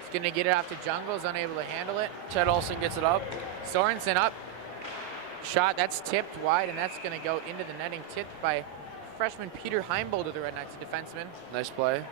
He's going to get it off to Jungles, unable to handle it. Chad Olsen gets it up. Sorensen up. Shot, that's tipped wide, and that's going to go into the netting, tipped by freshman Peter Heimbold of the Red Knights, a defenseman. Nice play.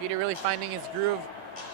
Peter really finding his groove.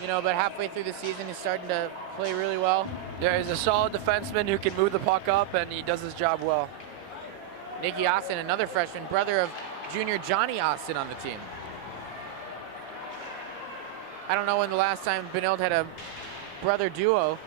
You know, about halfway through the season, he's starting to play really well. Yeah, he's a solid defenseman who can move the puck up, and he does his job well. Nicky Austin, another freshman, brother of junior Johnny Austin on the team. I don't know when the last time Benilde had a brother duo.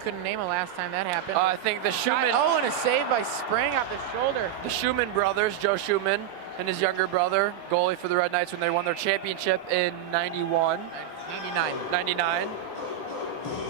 Couldn't name a last time that happened. I think the Schumann. Oh, and a save by Spring off the shoulder. The Schumann brothers, Joe Schumann and his younger brother, goalie for the Red Knights when they won their championship in 91. 99.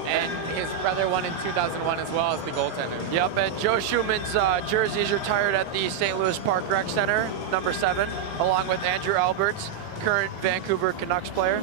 And his brother won in 2001 as well as the goaltender. Yep, and Joe Schumann's jersey is retired at the St. Louis Park Rec Center, number 7, along with Andrew Alberts, current Vancouver Canucks player.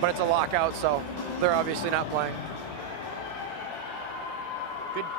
But it's a lockout, so they're obviously not playing.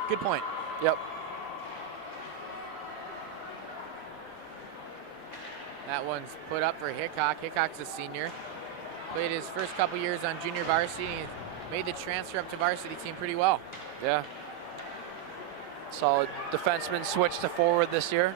Good point. Yep. That one's put up for Hickok. Hickok's a senior. Played his first couple years on junior varsity and made the transfer up to varsity team pretty well. Yeah. Solid defenseman, switched to forward this year.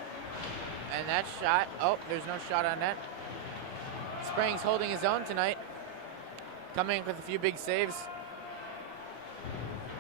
And that shot, oh, there's no shot on net. Spring's holding his own tonight. Coming with a few big saves.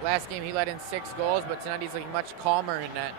Last game he let in 6 goals, but tonight he's looking much calmer in net.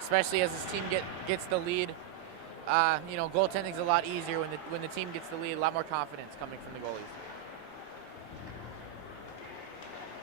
Especially as his team gets the lead. You know, goaltending's a lot easier when the team gets the lead. A lot more confidence coming from the goalies.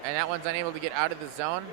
And that one's unable to get out of the zone.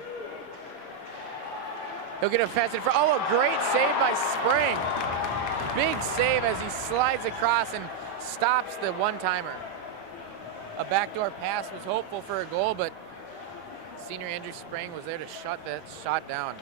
He'll get a pass in front. Oh, a great save by Spring. Big save as he slides across and stops the one-timer. A backdoor pass was hopeful for a goal, but senior Andrew Spring was there to shut that shot down.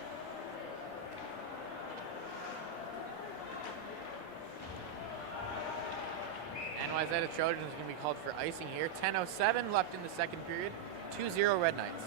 Wayzata Trojans is going to be called for icing here. 10:07 left in the second period. 2-0 Red Knights.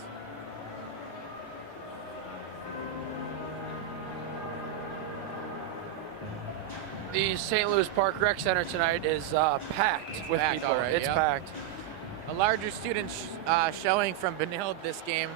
The St. Louis Park Rec Center tonight is packed with people. All right, it's packed. A larger student showing from Benilde this game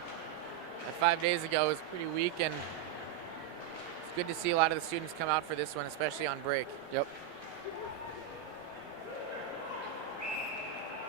5 days ago was pretty weak, and it's good to see a lot of the students come out for this one, especially on break. Yep.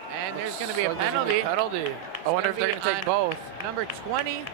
And there's going to be a penalty. I wonder if they're going to take both. Number 20,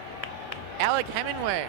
Alec Hemingway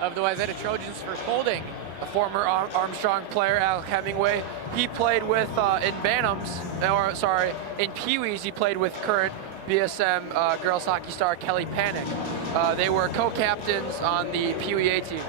of the Wayzata Trojans for holding. A former Armstrong player, Alec Hemingway. He played with, in Bantams, or sorry, in Pee-wees, he played with current BSM girls hockey star Kelly Panic. They were co-captains on the Pee-wee A team.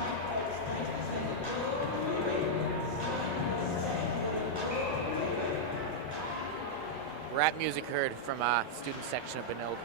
Rap music heard from student section of Benilde.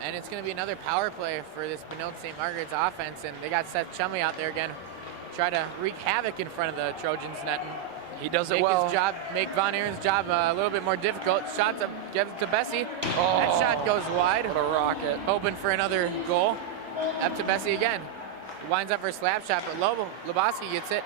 And it's going to be another power play for this Benilde-St. Margaret's offense, and they got Seth Chumley out there again, try to wreak havoc in front of the Trojans net. And he does it well. Make Von Aaron's job a little bit more difficult. Shots up, gives it to Bessie. Oh, that shot goes wide. What a rocket. Hoping for another goal. Up to Bessie again. Winds up for a slap shot, but Loboski gets it.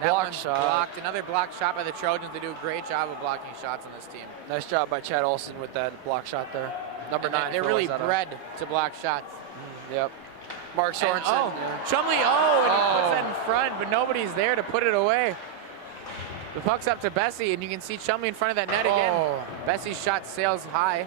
That block one's shot. Blocked. Another block shot by the Trojans. They do a great job of blocking shots on this team. Nice job by Chad Olsen with that block shot there. Number 9. They're really bred to block shots. Yep. Mark Sorensen. Chumley, and he puts that in front, but nobody's there to put it away. The puck's up to Bessie, and you can see Chumley in front of that net again. Bessie's shot sails high.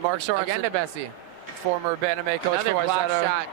Mark Sorensen. Again to Bessie. former Bantamay coach Another for block Wayzata. shot.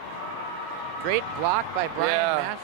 Great block by Brian Yeah.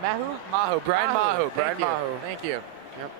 Mahu? Mahu, Brian Mahu. Brian Thank you. Mahu. Thank you. Yep.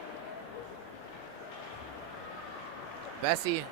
Bessie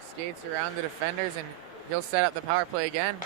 skates around the defenders, and he'll set up the power play again.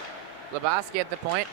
Lebowski at the point.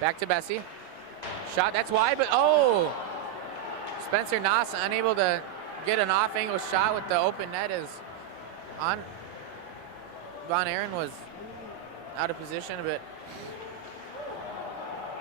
Back to Bessie. Shot, that's wide, but oh! Spencer Noss unable to get an off-angle shot with the open net as Von Aaron was out of position a bit.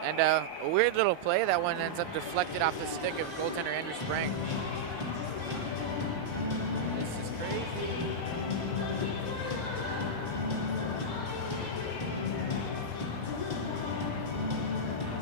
And a weird little play. That one ends up deflected off the stick of goaltender Andrew Sprang. This is crazy.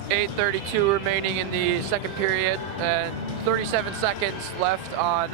.8:32 remaining in the second period, and 37 seconds left on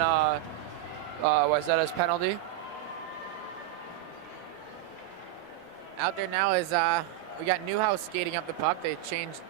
Wayzata's penalty. Out there now is we got Newhouse skating up the puck. They changed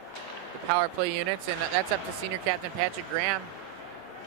the power play units, and that's up to senior captain Patrick Graham.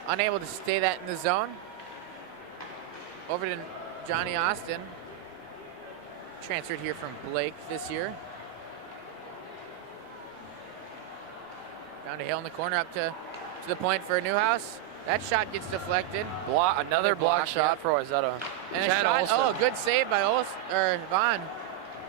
Unable to stay that in the zone. Over to Johnny Austin. Transferred here from Blake this year. Down to Hale in the corner, up to the point for Newhouse. That shot gets deflected. Another block shot for Wayzata. And a Chad shot, Olsen. oh, good save by Vaughn.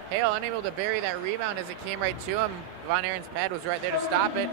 Hale unable to bury that rebound as it came right to him. Von Aaron's pad was right there to stop it.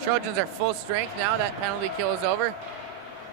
Trojans are full strength now. That penalty kill is over.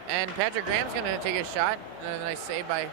And Patrick Graham's going to take a shot. A nice save by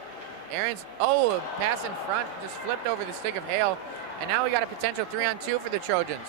Aaron's. Oh, a pass in front, just flipped over the stick of Hale. And now we got a potential 3-on-2 for the Trojans.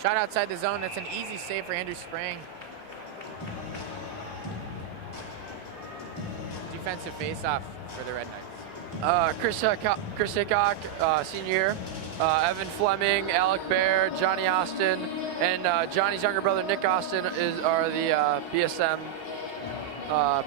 Shot outside the zone. That's an easy save for Andrew Sprang. Defensive face-off for the Red Knights. Chris Hickok, senior, Evan Fleming, Alec Bear, Johnny Austin, and Johnny's younger brother Nick Austin are the BSM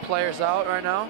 players out right now.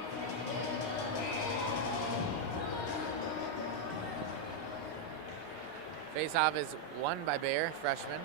Face-off is won by Bear, freshman.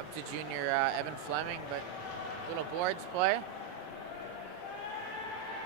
Up to junior Evan Fleming, but little boards play.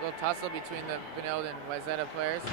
Little tussle between the Benilde and Wayzata players.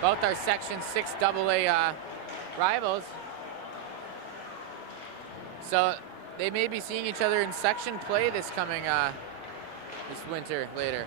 Both are Section 6 AA rivals. So they may be seeing each other in section play this coming this winter later.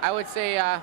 I would say at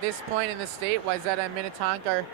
this point in the state, Wayzata and Minnetonka are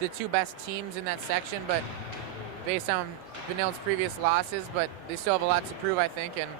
the two best teams in that section, but based on Benilde's previous losses, but they still have a lot to prove, I think. And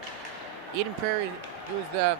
Eden Prairie, who is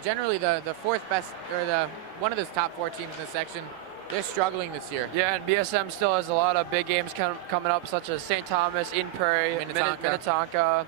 generally the fourth best, or one of the top 4 teams in the section, they're struggling this year. Yeah, and BSM still has a lot of big games coming up, such as St. Thomas, Eden Prairie, Minnetonka,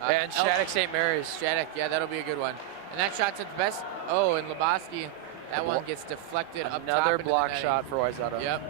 and Shattuck St. Mary's. Shattuck, yeah, that'll be a good one. And that shot's at the best. Oh, and Lebowski, that one gets deflected up top. Another block shot for Wayzata. Yep.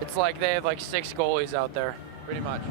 It's like they have like 6 goalies out there. Pretty much.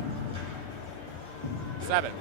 7.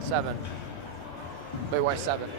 7. Wait, why 7?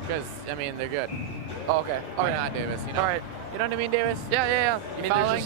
Because, I mean, they're good. Oh, okay. Why not, Davis? You know? All right. You know what I mean, Davis? Yeah. You following?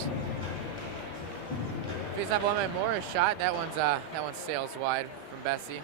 Face off one by Moore, a shot. That one sails wide from Bessie.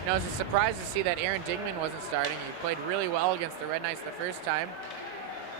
You know, it was a surprise to see that Aaron Dingman wasn't starting. He played really well against the Red Knights the first time,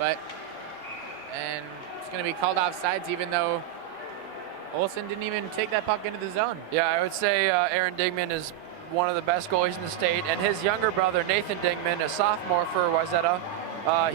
and it's going to be called offsides, even though Olsen didn't even take that puck into the zone. Yeah, I would say Aaron Dingman is one of the best goalies in the state, and his younger brother, Nathan Dingman, a sophomore for Wayzata,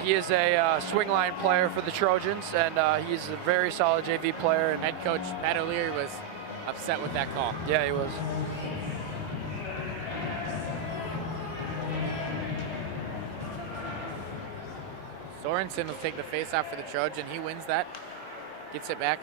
he is a swing line player for the Trojans, and he's a very solid JV player. And head coach Pat O'Leary was upset with that call. Yeah, he was. Sorensen will take the face-off for the Trojan. He wins that, gets it back,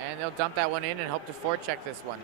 and they'll dump that one in and hope to forecheck this one.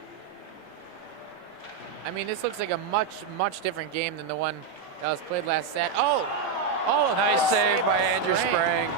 I mean, this looks like a much different game than the one that was played last Sat. Oh, nice save by Andrew Sprang.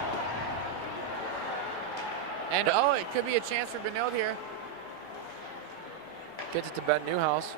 And it could be a chance for Benilde here. Gets it to Ben Newhouse.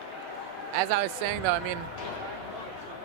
As I was saying, though, I mean,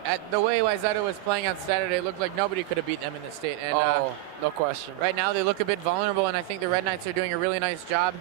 at the way Wayzata was playing on Saturday, it looked like nobody could have beat them in the state. And, no question. Right now, they look a bit vulnerable, and I think the Red Knights are doing a really nice job.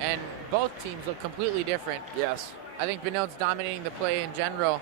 And both teams look completely different. Yes. I think Benilde's dominating the play in general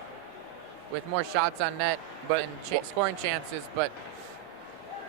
with more shots on net But and scoring chances, but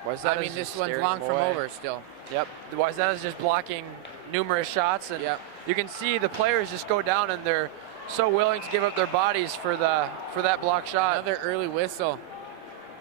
Wayzata's I mean, this just one's steering long them from away. over still. Yep, the Wayzata's just blocking numerous shots, and Yep. you can see the players just go down, and they're so willing to give up their bodies for that block shot. Another early whistle,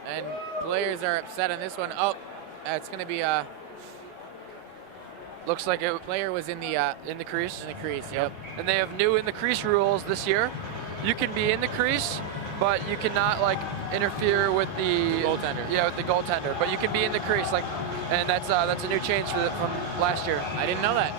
and players are upset on this one. Oh, it's going to be a Looks like it player was in the crease. in the crease. Yep. And they have new in the crease rules this year. You can be in the crease, but you cannot like interfere with the Goaltender. Yeah, with the goaltender. But you can be in the crease, like, and that's a new change from last year. I didn't know that.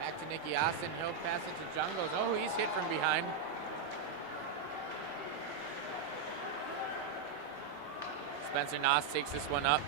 Back to Nicky Austin. He'll pass it to Jungles. Oh, he's hit from behind. Spencer Noss takes this one up.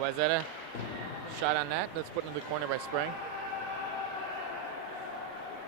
Wayzata, shot on that. That's put into the corner by Sprang.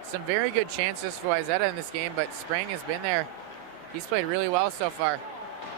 Some very good chances for Wayzata in this game, but Sprang has been there. He's played really well so far.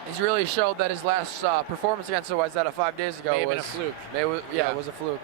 He's really showed that his last performance against the Wayzata 5 days ago May have was been a fluke. Yeah, it was a fluke.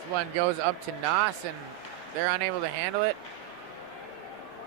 This one goes up to Noss, and they're unable to handle it.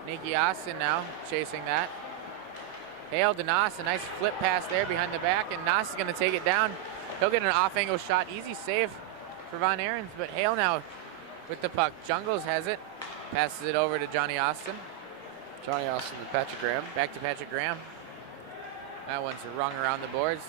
Nicky Austin now chasing that. Hale to Noss, a nice flip pass there behind the back, and Noss is going to take it down. He'll get an off-angle shot. Easy save for Von Ahrens, but Hale now with the puck. Jungles has it. Passes it over to Johnny Austin. Johnny Austin and Patrick Graham. Back to Patrick Graham. That one's rung around the boards.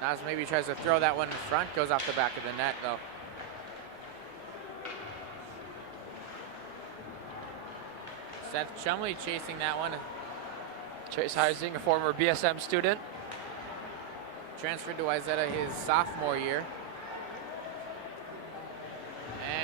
Noss maybe tries to throw that one in front. Goes off the back of the net, though. Seth Chumley chasing that one. Chase Heising, a former BSM student. Transferred to Wayzata his sophomore year.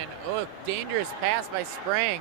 And, oh, dangerous pass by Sprang.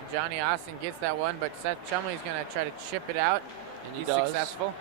And Johnny Austin gets that one, but Seth Chumley's going to try to chip it out. And He's does. successful.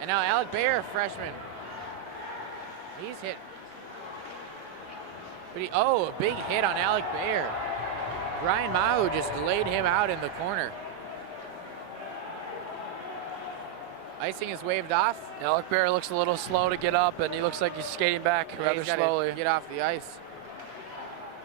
And now Alec Bayer, freshman. He's hit. But a big hit on Alec Bayer. Ryan Mahu just laid him out in the corner. Icing is waved off. Alec Bayer looks a little slow to get up, and he looks like he's skating back rather He's gotta slowly. get off the ice.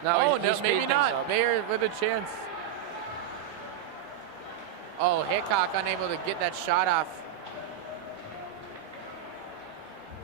Now No, he's maybe speeding not. things up. Bayer with a chance. Oh, Hickok unable to get that shot off.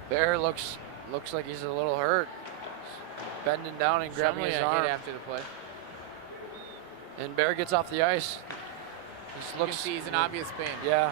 Bayer looks like he's a little hurt. Bending down and grabbing his arm. Hit after the play. And Bayer gets off the ice. You can see he's in obvious pain. Yeah.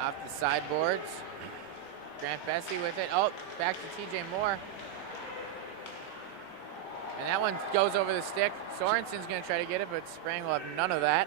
Off the sideboards. Grant Bessie with it. Oh, back to TJ Moore. And that one goes over the stick. Sorensen's going to try to get it, but Sprang will have none of that.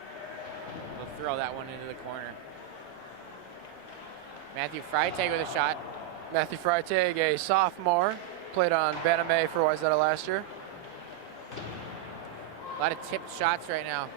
He'll throw that one into the corner. Matthew Freitag with a shot. Matthew Freitag, a sophomore, played on Bantamay for Wayzata last year. A lot of tipped shots right now.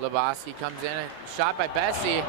Labosky comes in, a shot by Bessie.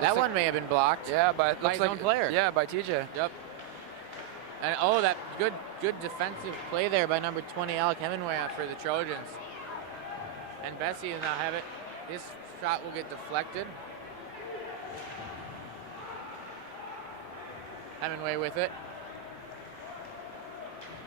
That one may have been blocked. Yeah, but by his own player. Yeah, by TJ. Yep. And oh, that good defensive play there by number 20, Alec Hemingway for the Trojans. And Bessie does now have it. This shot will get deflected. Hemingway with it.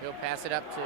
He'll pass it up to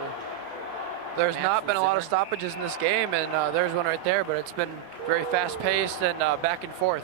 There's Matt not from been a lot of Zimmer. stoppages in this game, and there's one right there, but it's been very fast-paced and back and forth.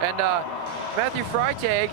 And Matthew Freitag,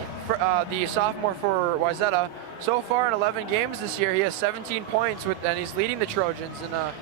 the sophomore for Wayzata, so far in 11 games this year, he has 17 points, and he's leading the Trojans. And I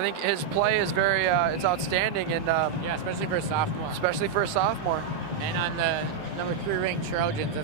think his play is very, it's outstanding, and yeah, especially for a sophomore. especially for a sophomore. And on the number 3 ranked Trojans,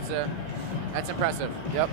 that's impressive. Yep.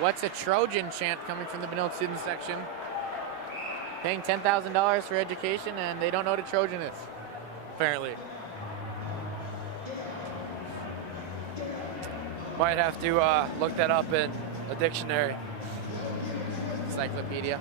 What's a Trojan chant coming from the Benilde student section? Paying $10,000 for education, and they don't know what a Trojan is, apparently. Might have to look that up in a dictionary. Encyclopedia.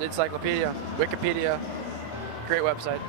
Encyclopedia, Wikipedia, great website.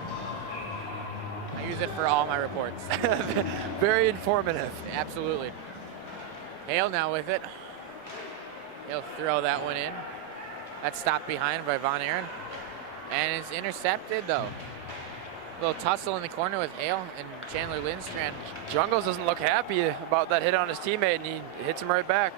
I use it for all my reports. Very informative. Absolutely. Hale now with it. He'll throw that one in. That's stopped behind by Von Aaron. And it's intercepted, though. A little tussle in the corner with Hale and Chandler Lindstrand. Jungles doesn't look happy about that hit on his teammate, and he hits him right back.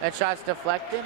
That shot's deflected.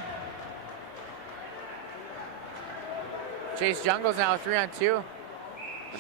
Chase Jungles now 3-on-2.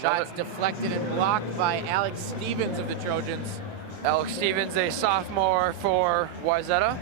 Shots deflected and blocked by Alex Stevens of the Trojans. Alex Stevens, a sophomore for Wayzata,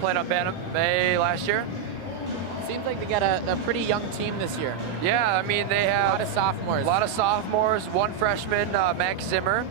played on Bantam May last year. Seems like they got a pretty young team this year. Yeah, I mean, they have a lot of sophomores. A lot of sophomores, one freshman, Max Zimmer,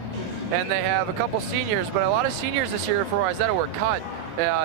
and they have a couple seniors, but a lot of seniors this year for Wayzata were cut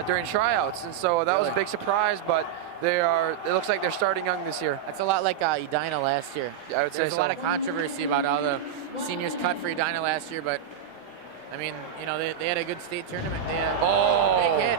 during tryouts, and so that was a big surprise, but it looks like they're starting young this year. That's a lot like Edina last year. Yeah, I would say so. There's a lot of controversy about all the seniors cut for Edina last year, but I mean, you know, they had a good state tournament. They had a big hit.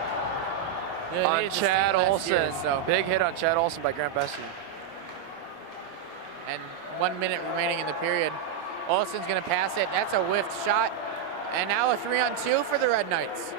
On Chad Olson. Year, so. Big hit on Chad Olson by Grant Bessie. And 1 minute remaining in the period. Olson's gonna pass it. That's a whiffed shot. And now a 3-on-2 for the Red Knights.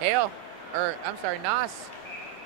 Nas.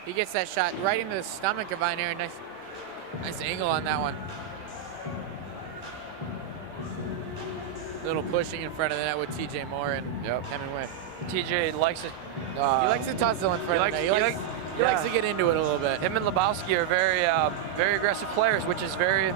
He gets that shot right into the stomach of Von Aaron. Nice angle on that one. Little pushing in front of the net with TJ Moore and Hemingway. TJ likes it. He likes to tussle in front of the net. He likes to get into it a little bit. Him and Lebowski are very aggressive players, which is very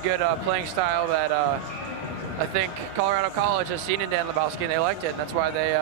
good playing style that I think Colorado College has seen in Dan Lebowski, and they liked it, and that's why they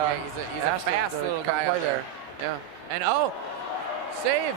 he's a fast little guy play up there. Yeah. And save.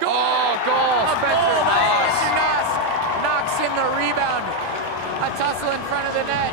Goal! Spencer Noss knocks in the rebound. A tussle in front of the net.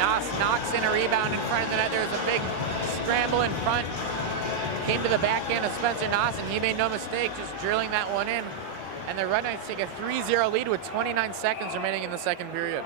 Noss knocks in a rebound in front of the net. There's a big scramble in front. Came to the backhand of Spencer Noss, and he made no mistake just drilling that one in. And the Red Knights take a 3-0 lead with 29 seconds remaining in the second period.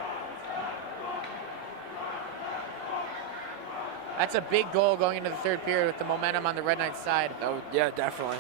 That's a big goal going into the third period with the momentum on the Red Knights side. Yeah, definitely.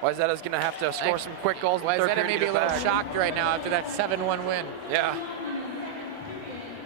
Wayzata's going to have to score some quick goals in the third period. Wayzata may be a little shocked right now after that 7-1 win. Yeah.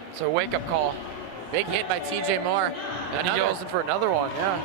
It's a wake-up call. Big hit by TJ Moore. And he goes in for another one, yeah.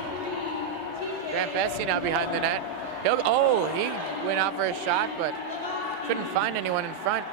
Grant Bessie now behind the net. He went out for a shot, but couldn't find anyone in front.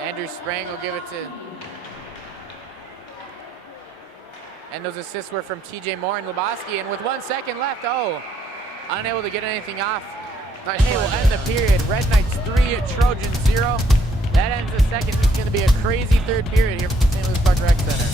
Andrew Sprang will give it to... And those assists were from TJ Moore and Lebowski, and with 1 second left, unable to get anything off. Nice play. Will end the period. Red Knights 3, Trojans 0. That ends the second. It's going to be a crazy third period here from the St. Louis Park Rec Center.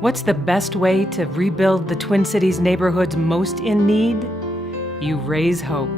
What's the best way to rebuild the Twin Cities neighborhoods most in need? You raise hope.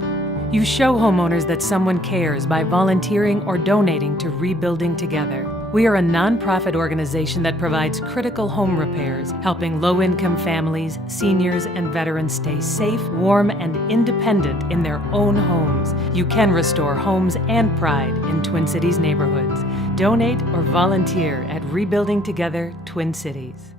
You show homeowners that someone cares by volunteering or donating to Rebuilding Together. We are a nonprofit organization that provides critical home repairs, helping low-income families, seniors, and veterans stay safe, warm, and independent in their own homes. You can restore homes and pride in Twin Cities neighborhoods. Donate or volunteer at Rebuilding Together Twin Cities.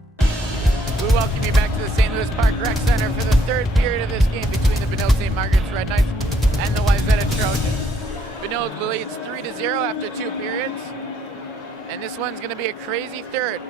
We welcome you back to the St. Louis Park Rec Center for the third period of this game between the Benilde-St. Margaret's Red Knights and the Wayzata Trojans. Benilde leads 3-0 after 2 periods, and this one's going to be a crazy third.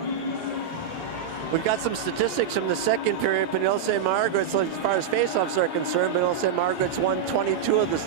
We've got some statistics from the second period. Benilde-St. Margaret's, as far as faceoffs are concerned, Benilde-St. Margaret's won 22 of the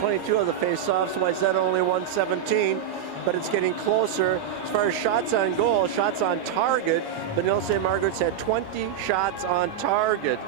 faceoffs. Wayzata only won 17. But it's getting closer. As far as shots on goal, shots on target, Benilde-St. Margaret's had 20 shots on target.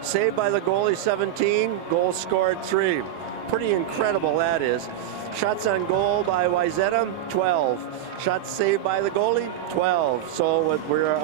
Saved by the goalie, 17. Goals scored, 3. pretty incredible that is. Shots on goal by Wayzata, 12. Shots saved by the goalie, 12. So we're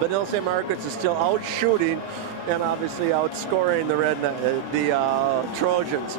Benilde-St. Margaret's is still out shooting and obviously outscoring the Trojans.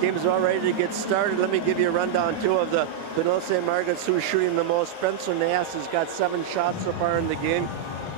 Game's about ready to get started. Let me give you a rundown too of the Benilde-St. Margaret's who's shooting the most. Spencer Nass has got 7 shots so far in the game.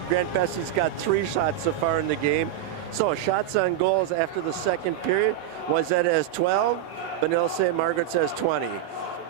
Grant Bessie's got 3 shots so far in the game. So shots on goals after the second period. Wayzata has 12. Benilde-St. Margaret's has 20.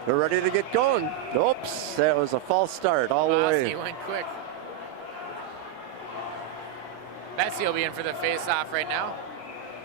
We're ready to get going. Oops, that was a false start all the way. He went quick. Bessie will be in for the face-off right now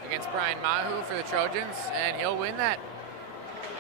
against Brian Mahu for the Trojans, and he'll win that.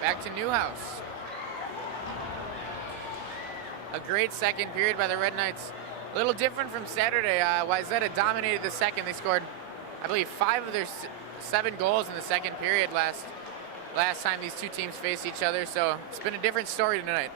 Back to Newhouse. A great second period by the Red Knights. A little different from Saturday. Wayzata dominated the second. They scored, I believe, 5 of their 7 goals in the second period last time these two teams faced each other. So it's been a different story tonight.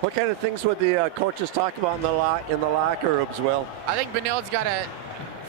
What kind of things would the coaches talk about in the locker rooms, Will? I think Benilde's got a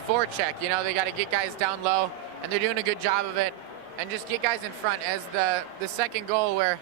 forecheck. You know, they got to get guys down low, and they're doing a good job of it. And just get guys in front. As the second goal where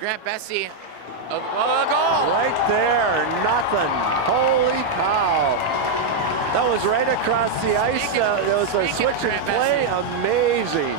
Grant Bessie, a goal! Right there, nothing. Holy cow. That was right across the ice. There was a switch and play. Amazing.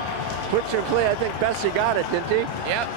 Switch and play. I think Bessie got it, didn't he? Yep.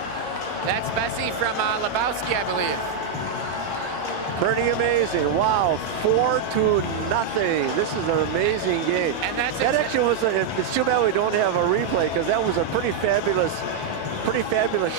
That's Bessie from Lebowski, I believe. Pretty amazing. Wow, 4-0. This is an amazing game. And that actually was it's too bad we don't have a replay because that was a pretty fabulous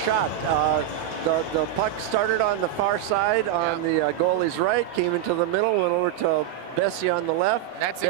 shot. The puck started on the far side on the goalie's right, came into the middle, went over to Bessie on the left. That's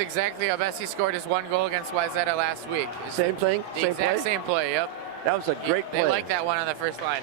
exactly how Bessie scored his 1 goal against Wayzata last week. Same thing? Same play, yep. That was a great play. They like that one on the first line.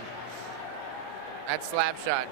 That slap shot.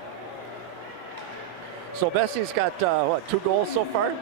So Bessie's got, 2 goals so far?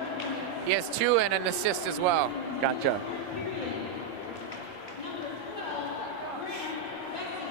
He has 2 and an assist as well. Gotcha.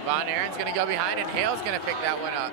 Von Aaron's going to go behind, and Hale's going to pick that one up.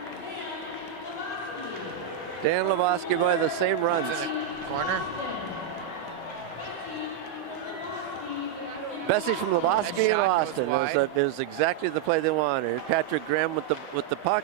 Dan Lebowski by the same runs. It's in the corner. Bessie from Lebowski and Austin. It was exactly the play they wanted. Patrick Graham with the puck,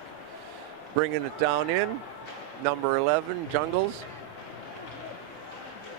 bringing it down in. Number 11, Jungles.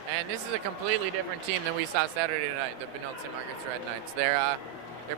And this is a completely different team than we saw Saturday night, the Benilde-St. Margaret's Red Knights. They're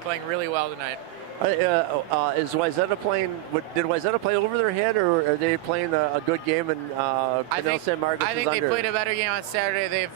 playing really well tonight. Is Wayzata playing? Did Wayzata play over their head, or are they playing a good game and Benilde-St. Margaret's I think is they played a better game on Saturday.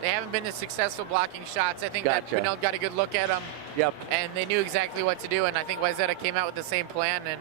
They haven't been as successful blocking shots. I think that Benilde got a good look at them. Yep. And they knew exactly what to do, and I think Wayzata came out with the same plan, and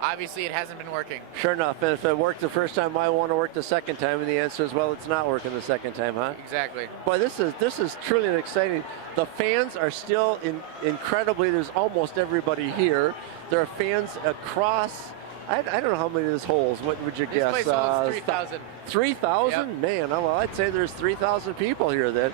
obviously it hasn't been working. Sure enough, and if it worked the first time, why won't it work the second time? And the answer is, well, it's not working the second time, huh? Exactly. Boy, this is truly exciting. The fans are still incredibly, there's almost everybody here. There are fans across, I don't know how many this holds. What would you guess? This place holds 3,000. 3,000? Yep. Man, well, I'd say there's 3,000 people here then.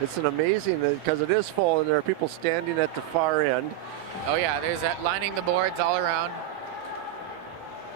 It's an amazing, because it is full and there are people standing at the far end. Oh yeah, there's that lining the boards all around.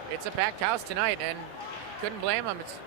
It's a packed house tonight, and couldn't blame them. It's,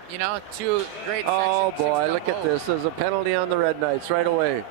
2 great Oh boy, look at this. There's a penalty on the Red Knights right away.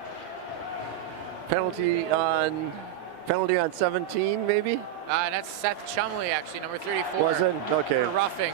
Penalty on 17, maybe? That's Seth Chumley, actually, number 34. Was it? Okay. For roughing.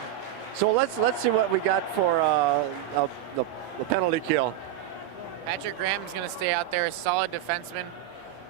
So let's see what we got for the penalty kill. Patrick Graham is going to stay out there, a solid defenseman.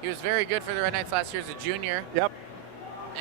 He was very good for the Red Knights last year as a junior. Yep.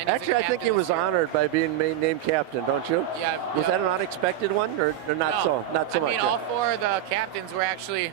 Actually, I think he was honored by being named captain, don't you? Yeah. Was that an unexpected one, or not so? Not so much. I mean, all 4 of the captains were actually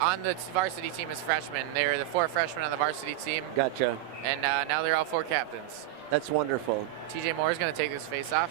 on the varsity team as freshmen. They were the 4 freshmen on the varsity team. Gotcha. And now they're all 4 captains. That's wonderful. TJ Moore is going to take this face-off.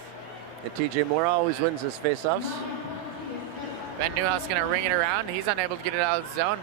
And TJ Moore always wins his face-offs. Ben Newhouse is going to ring it around. He's unable to get it out of the zone.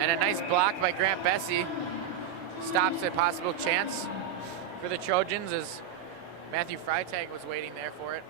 And a nice block by Grant Bessie stops a possible chance for the Trojans as Matthew Freitag was waiting there for it.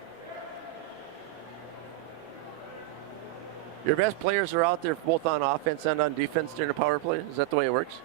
Your best players are out there both on offense and on defense during the power play? Is that the way it works?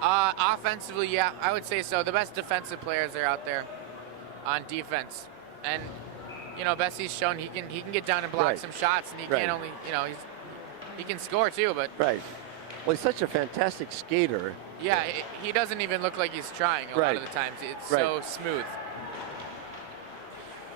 Offensively, yeah, I would say so. The best defensive players are out there on defense. And, Bessie's shown he can get down and block some shots, and he can't only, he can score too, but. Right. Well, he's such a fantastic skater. Yeah, he doesn't even look like he's trying a lot of the times. It's so smooth.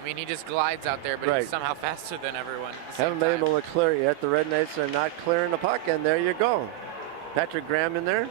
I mean, he just glides out there, but he's somehow faster than everyone at the same Haven't been able to clear it yet. The Red Knights are not clearing the puck, and there you go. Patrick Graham in there,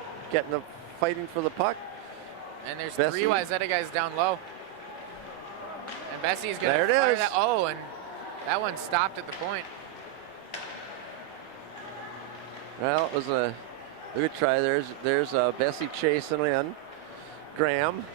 fighting for the puck. And there's Bessie. 3 Wayzata guys down low. And Bessie's going to There it fire is. that. Oh, and that one stopped at the point. Well, it was a good try. There's Bessie chasing in. Graham.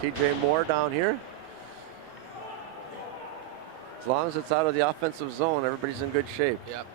TJ Moore down here. As long as it's out of the offensive zone, everybody's in good shape. Yep.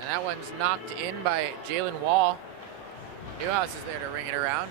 And that one's knocked in by Jalen Wall. Newhouse is there to ring it around.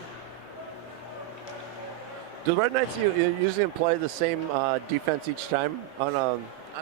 Do the Red Knights usually play the same defense each time on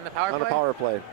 the power play? A power play,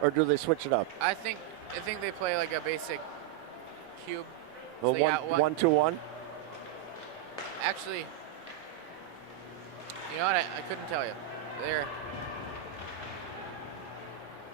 or do they switch it up? I think they play like a basic cube. Well, So they got 1-2-1. Actually, you know what? I couldn't tell you. There.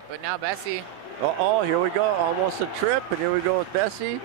But now Bessie. Oh, here we go. Almost a trip, and here we go with Bessie.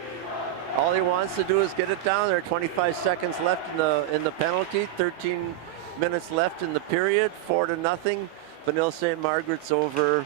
All he wants to do is get it down. There are 25 seconds left in the penalty. 13 minutes left in the period. 4-0. Benilde-St. Margaret's over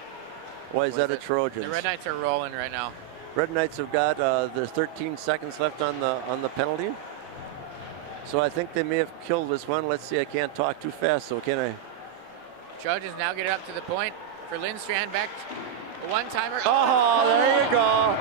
Wayzata Trojans. The Red Knights are rolling right now. Red Knights have got there's 13 seconds left on the penalty. So I think they may have killed this one. Let's see, I can't talk too fast, so can I? Trojans now get it up to the point for Lindstrand. Back a one-timer. Oh, there you go.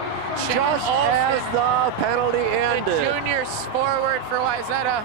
Chad Just Olsen, as the penalty ended. the junior forward for Wayzata.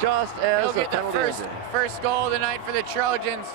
Just as He'll the get the penalty ended. first goal of the night for the Trojans.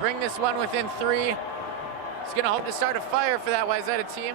Bring this one within 3. He's going to hope to start a fire for that Wayzata team.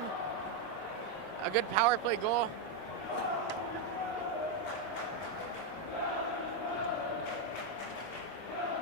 A good power play goal.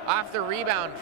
Off the rebound.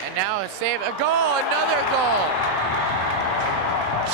And now a save, a goal, another goal.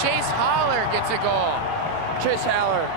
Chase Holler gets a goal. Chase Haller.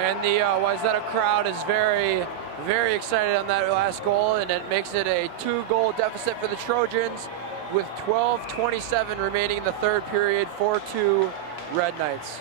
And the Wayzata crowd is very, very excited on that last goal, and it makes it a 2-goal deficit for the Trojans with 12:27 remaining in the third period, 4-2 Red Knights.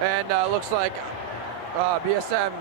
And looks like BSM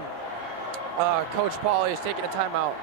Coach Pauly is taking a timeout.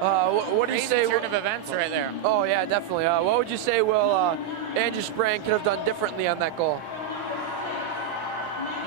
What do you say? Crazy turn of events right there. Oh yeah, definitely. What would you say Will Andrew Sprang could have done differently on that goal?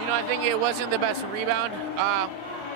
You know, I think it wasn't the best rebound.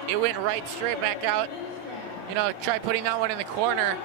It went right straight back out. You know, try putting that one in the corner,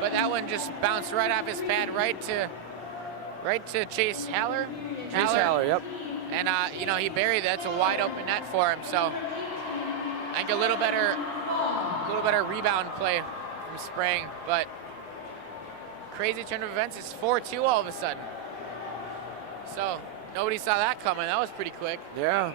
but that one just bounced right off his pad, right to Chase Haller. Chase Haller, yep. And you know, he buried that. It's a wide open net for him. So I think a little better rebound play from Sprang, but crazy turn of events. It's 4-2 all of a sudden. So nobody saw that coming. That was pretty quick. Yeah.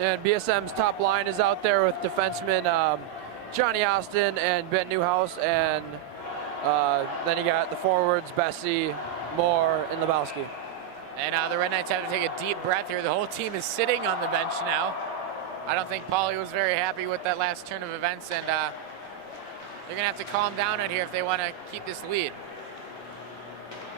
And BSM's top line is out there with defensemen Johnny Austin and Ben Newhouse, and then you got the forwards Bessie, Moore, and Lebowski. And the Red Knights have to take a deep breath here. The whole team is sitting on the bench now. I don't think Pauly was very happy with that last turn of events, and they're going to have to calm down out here if they want to keep this lead.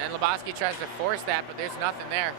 And Lebowski tries to force that, but there's nothing there.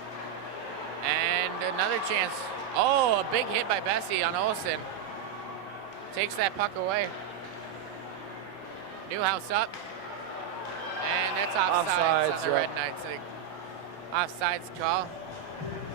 And another chance. Oh, a big hit by Bessie on Olsen. Takes that puck away. Newhouse up. And that's offsides on the Red Knights. Offsides call.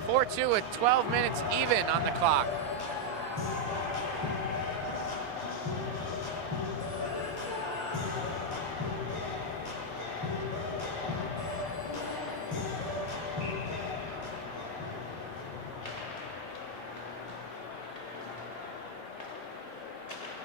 4-2 with 12 minutes even on the clock.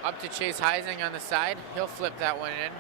Up to Chase Heising on the side. He'll flip that one in.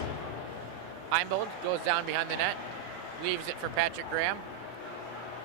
Heimbold goes down behind the net. Leaves it for Patrick Graham.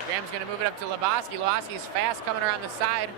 Graham's going to move it up to Lebowski. Lebowski's fast coming around the side.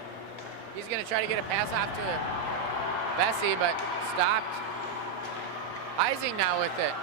He's going to try to get a pass off to Bessie, but stopped. Heising now with it.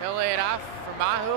He'll lay it off for Mahu.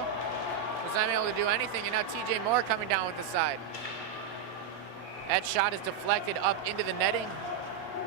Was not able to do anything, and now TJ Moore coming down with the side. That shot is deflected up into the netting.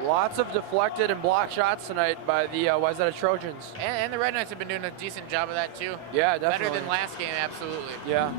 Lots of deflected and blocked shots tonight by the Wayzata Trojans. And the Red Knights have been doing a decent job of that too. Yeah, definitely. Better than last game, absolutely. Yeah.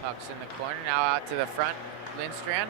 Puck's in the corner, now out to the front, Lindstrand.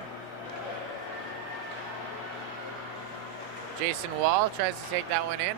Jason Wall tries to take that one in.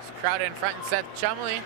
He's crowded in front, and Seth Chumley,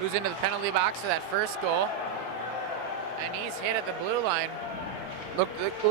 who's into the penalty box for that first goal. And he's hit at the blue line. Look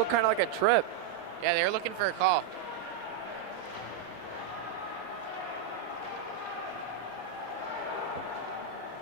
kind of like a trip. Yeah, they're looking for a call.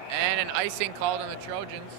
And an icing called on the Trojans.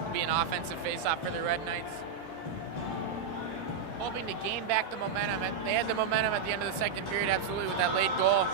It'll be an offensive faceoff for the Red Knights. Hoping to gain back the momentum. They had the momentum at the end of the second period, absolutely, with that late goal.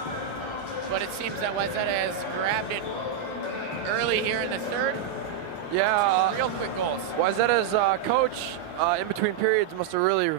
But it seems that Wayzata has grabbed it early here in the third. Yeah. Real quick goals. Wayzata's coach in between periods must have really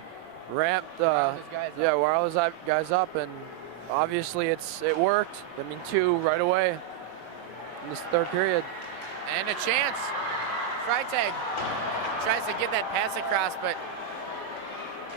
ramped. Riled his guys up. Riled his guys up, and obviously it worked. I mean, 2 right away in this third period. And a chance. Freitag tries to get that pass across, but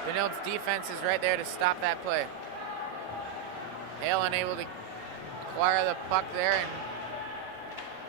Benilde's defense is right there to stop that play. Hale unable to acquire the puck there, and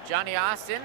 Johnny Austin,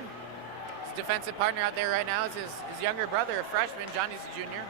his defensive partner out there right now, is his younger brother, a freshman. Johnny's a junior.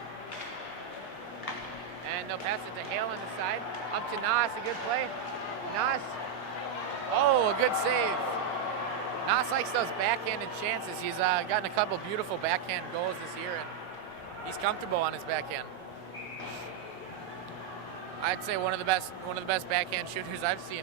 And they'll pass it to Hale on the side. Up to Nas, a good play. Nas, oh, a good save. Nas likes those backhanded chances. He's gotten a couple beautiful backhand goals this year, and he's comfortable on his backhand. I'd say one of the best backhand shooters I've seen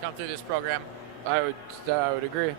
come through this program. I would agree.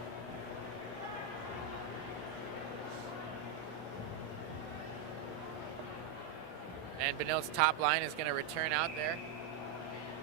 And Benilde's top line is going to return out there.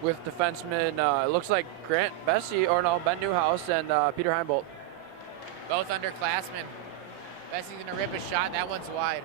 With defensemen, it looks like Ben Newhouse and Peter Heimbold. Both underclassmen. Bessie's going to rip a shot. That one's wide.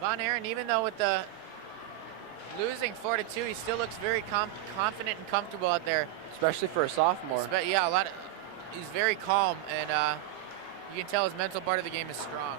Von Aaron, even though with the losing 4-2, he still looks very confident and comfortable out there. Especially for a sophomore. Yeah, he's very calm, and you can tell his mental part of the game is strong.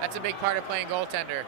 That's a big part of playing goaltender.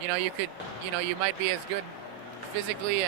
You might be as good physically,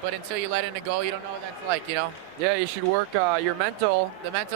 but until you let in a goal, you don't know what that's like, Yeah, you should work your mental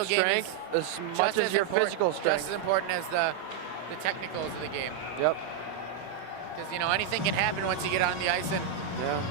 strength as much as your physical strength. Just as important as the technicals of the game. Yep. Because, anything can happen once you get on the ice, and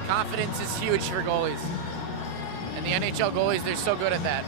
confidence is huge for goalies. And the NHL goalies, they're so good at that.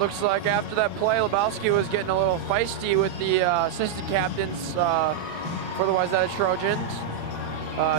Looks like after that play, Lebowski was getting a little feisty with the assistant captains for the Wayzata Trojans.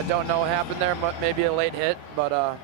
Don't know what happened there, but maybe a late hit, but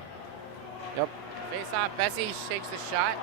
yep. Face off, Bessie shakes the shot.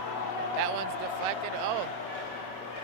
That one's deflected.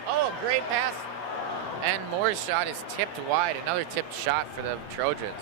Oh, great pass. And Moore's shot is tipped wide. Another tipped shot for the Trojans.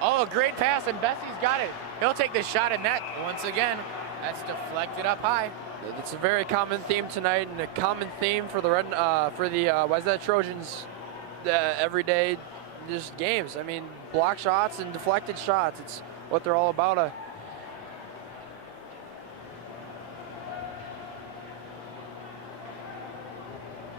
Oh, a great pass, and Bessie's got it. He'll take the shot in net once again. That's deflected up high. It's a very common theme tonight, and a common theme for the Wayzata Trojans everyday just games. I mean, block shots and deflected shots. It's what they're all about.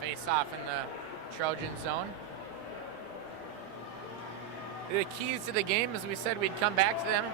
Face off in the Trojan zone. The keys to the game, as we said, we'd come back to them.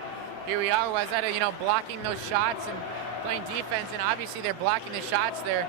Here we are, Wayzata, blocking those shots and playing defense, and obviously they're blocking the shots. They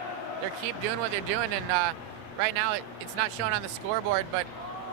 keep doing what they're doing, and right now it's not shown on the scoreboard, but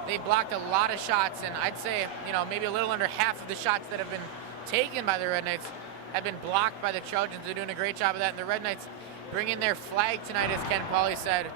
they blocked a lot of shots, and I'd say, maybe a little under half of the shots that have been taken by the Red Knights have been blocked by the Trojans. They're doing a great job of that. And the Red Knights bring in their flag tonight, as Ken Pauley said.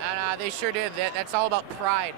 And they sure did. That's all about pride.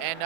And,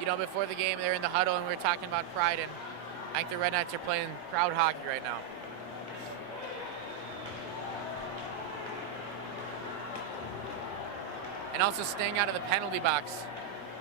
you know, before the game, they're in the huddle, and we were talking about pride. And I think the Red Knights are playing proud hockey right now. And also staying out of the penalty box.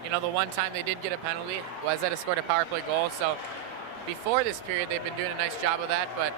You know, the one time they did get a penalty, Wayzata scored a power play goal. So before this period, they've been doing a nice job of that. But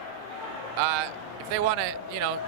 if they want to, you know,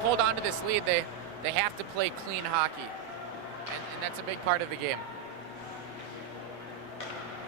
hold on to this lead, they have to play clean hockey. And that's a big part of the game.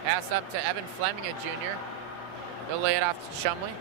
Pass up to Evan Fleming, a junior. He'll lay it off to Chumley.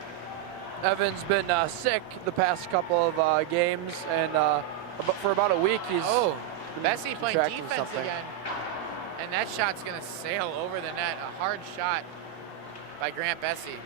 Evan's been sick the past couple of games, and for about a week he's Bessie playing defense something again. And that shot's gonna sail over the net. A hard shot by Grant Bessie.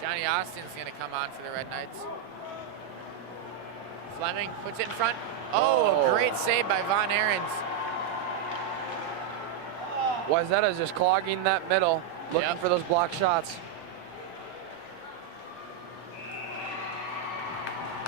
Johnny Austin's gonna come on for the Red Knights. Fleming puts it in front. Oh, a great save by Von Ahrens. Wayzata's just clogging that middle, looking for those block shots.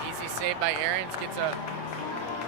Easy save by Ahrens. Gets a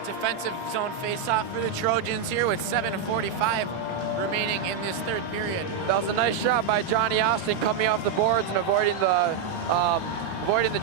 defensive zone faceoff for the Trojans here with 7:45 remaining in this third period. That was a nice shot by Johnny Austin, coming off the boards and avoiding the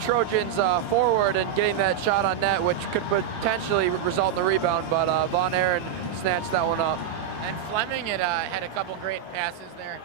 Trojans forward and getting that shot on net, which could potentially result in the rebound, but Von Ahren snatched that one up. And Fleming had a couple great passes there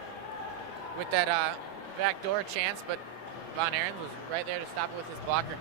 with that backdoor chance, but Von Ahren was right there to stop it with his blocker.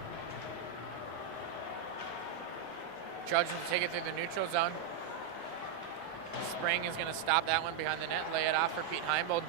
Trojans will take it through the neutral zone. Spring is going to stop that one behind the net, lay it off for Pete Heimbold.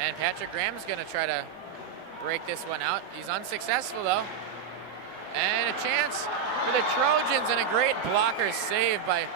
And Patrick Graham's going to try to break this one out. He's unsuccessful though. And a chance for the Trojans, and a great blocker save by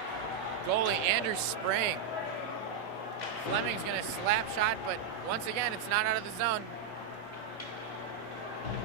goalie Andrew Spring. Fleming's going to slap shot, but once again, it's not out of the zone.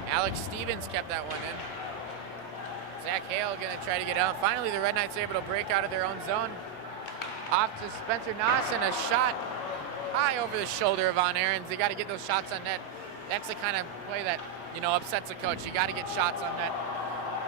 Alex Stevens kept that one in. Zach Hale going to try to get out. Finally, the Red Knights are able to break out of their own zone. Off to Spencer Noss, and a shot high over the shoulder of Von Ahrens. They got to get those shots on net. That's the kind of play that, you know, upsets a coach. You got to get shots on net,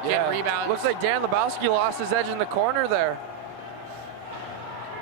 get rebounds. Looks like Dan Lebowski lost his edge in the corner there.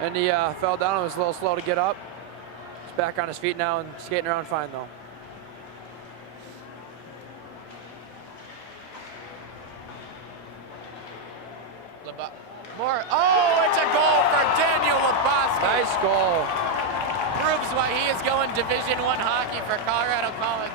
And he fell down and was a little slow to get up. He's back on his feet now and skating around fine though. It's a goal for Daniel Lebowski. Nice goal. Proves why he is going Division I hockey for Colorado College.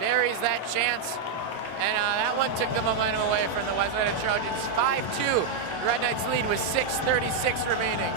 Buries that chance, and that one took the momentum away from the Wayzata Trojans. 5-2, Red Knights lead with 6:36 remaining.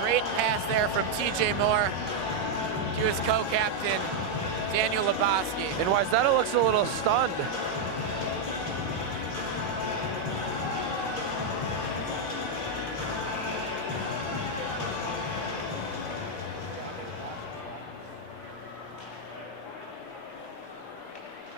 Great pass there from TJ Moore to his co-captain, Daniel Lebowski. And Wayzata looks a little stunned.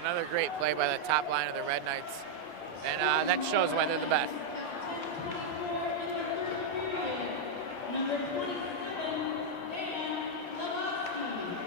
Another great play by the top line of the Red Knights. And that shows why they're the best.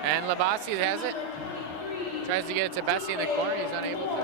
And Lebowski has it. Tries to get it to Bessie in the corner. He's unable to.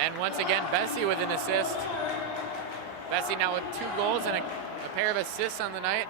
And once again, Bessie with an assist. Bessie now with 2 goals and a pair of assists on the night.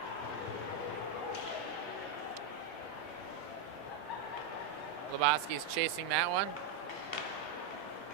Lebowski's chasing that one.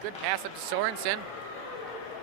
Good pass up to Sorensen.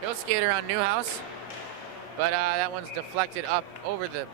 He'll skate around Newhouse, but that one's deflected up over the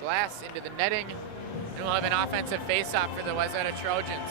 glass into the netting, and we'll have an offensive faceoff for the Wayzata Trojans.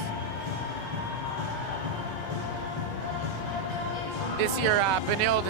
This year, Benilde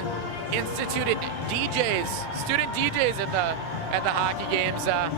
instituted DJs, student DJs at the hockey games. The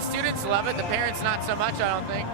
students love it. The parents not so much, I don't think.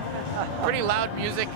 Pretty loud music.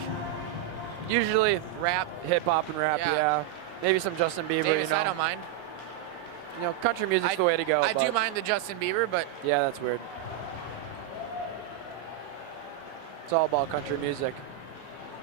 Usually rap, hip hop and rap, yeah. Maybe some Justin Bieber, Davis, you know. I don't mind. You know, country music's the way to go. I do mind the Justin Bieber, but yeah, that's weird. It's all about country music.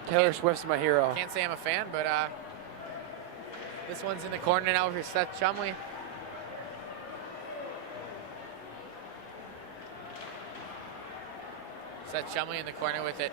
Taylor Swift's my hero. Can't say I'm a fan, but this one's in the corner now for Seth Chumley. Seth Chumley in the corner with it.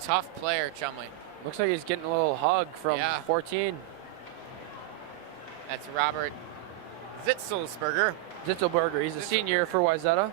Tough player, Chumley. Looks like he's getting a little hug from 14. That's Robert Zitzelsberger. Zitzelberger, he's a senior for Wayzata.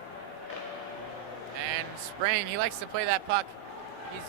And Sprang, he likes to play that puck.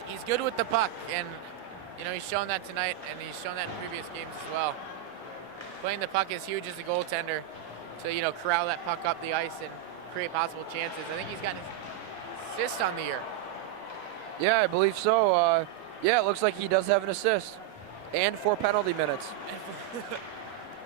He's good with the puck, and you know, he's shown that tonight, and he's shown that in previous games as well. Playing the puck is huge as a goaltender to, you know, corral that puck up the ice and create possible chances. I think he's got his assist on the year. Yeah, I believe so. Yeah, it looks like he does have an assist and 4 penalty minutes.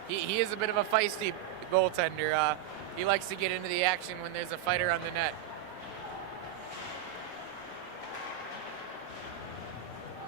He is a bit of a feisty goaltender. He likes to get into the action when there's a fighter on the net.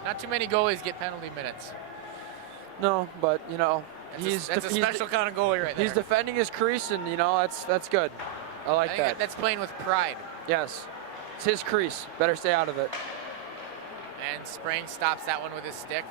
Not too many goalies get penalty minutes. No, but you know, that's a special kind of goalie right there. He's defending his crease, and you know, that's good. I think that. That's playing with pride. Yes, it's his crease. Better stay out of it. And Sprang stops that one with his stick.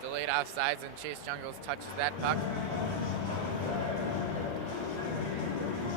Delayed offsides, and Chase Jungles touches that puck.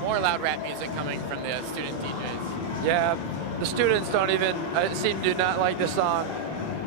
More loud rap music coming from the student DJs. Yeah, the students don't even seem to not like the song,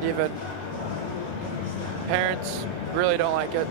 even. Parents really don't like it.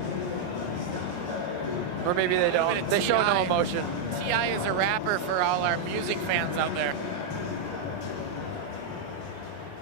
Or maybe they don't. They show no emotion. T.I. is a rapper for all our music fans out there.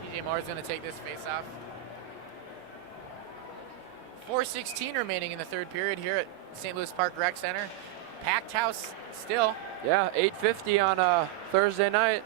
TJ Moore's going to take this face-off. 4:16 remaining in the third period here at St. Louis Park Rec Center. Packed house still. Yeah, 8:50 on a Thursday night.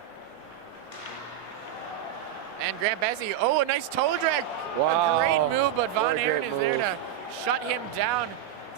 And Grant Bessie, oh, a nice toe drag. Wow. A great move, but Von Aaron is there move. to shut him down,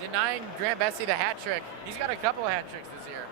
denying Grant Bessie the hat trick. He's got a couple of hat tricks this year.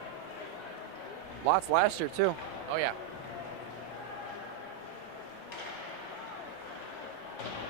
Lots last year, too. Oh, yeah.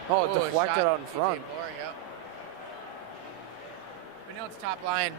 Oh, deflected out in front. Moore, yep.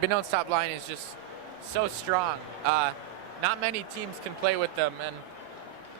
Benilde's top line is just so strong. Not many teams can play with them, and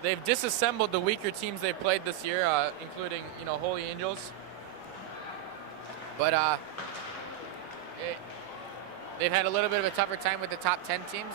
they've disassembled the weaker teams they've played this year, including, you know, Holy Angels. But they've had a little bit of a tougher time with the top 10 teams.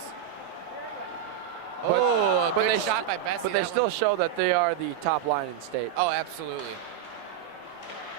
A good shot by Bessie. But they still show that they are the top line in state. Oh, absolutely.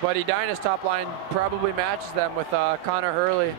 But Edina's top line probably matches them with Connor Hurley,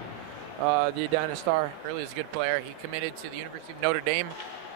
the Edina star. Hurley is a good player. He committed to the University of Notre Dame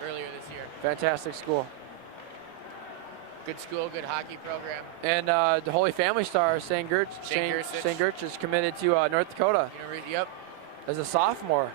earlier this year. Fantastic school. Good school, good hockey program. And the Holy Family star, St. Gertz is committed to North Dakota. Yep. As a sophomore.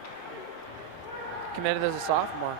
Committed as a sophomore.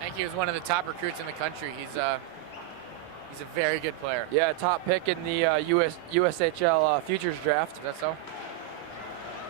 I think he was one of the top recruits in the country. He's a very good player. Yeah, top pick in the USHL futures draft. Is that so?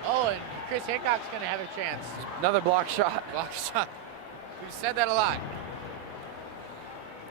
Oh, and Chris Hickok's going to have a chance. Another block shot. Block shot. We've said that a lot.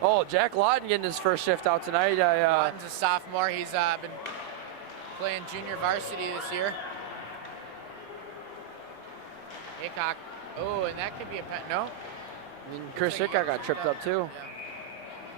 Oh, Jack Lawton getting his first shift out tonight. Lawton's a sophomore. He's been playing junior varsity this year. Hickok. Oh, and that could be a no? I mean, Chris Hickok got tripped up too. Yeah.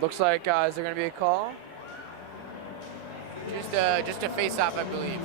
Looks like, is there going to be a call? Just a face-off, I believe.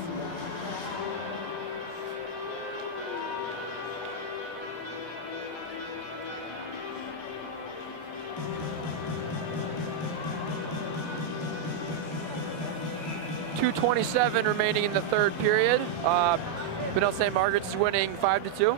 .227 remaining in the third period. Benilde-St. Margaret's winning 5-2.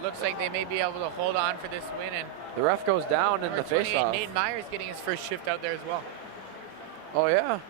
Looks like they may be able to hold on for this win, and the ref goes down in the faceoff. Nate Myers getting his first shift out there as well. Oh yeah.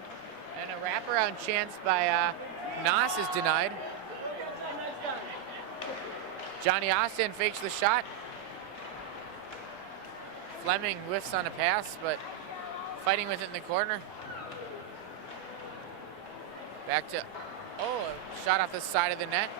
And a wraparound chance by Nas is denied. Johnny Austin fakes the shot. Fleming whiffs on a pass, but fighting with it in the corner. Back to, a shot off the side of the net.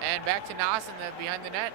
And back to Nas behind the net.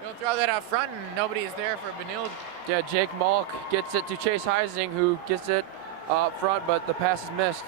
He'll throw that out front, and nobody is there for Benilde. Yeah, Jake Malk gets it to Chase Heising, who gets it up front, but the pass is missed.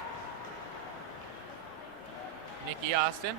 Nicky Austin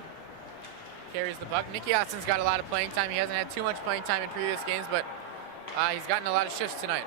carries the puck. Nicky Austin's got a lot of playing time. He hasn't had too much playing time in previous games, but he's gotten a lot of shifts tonight.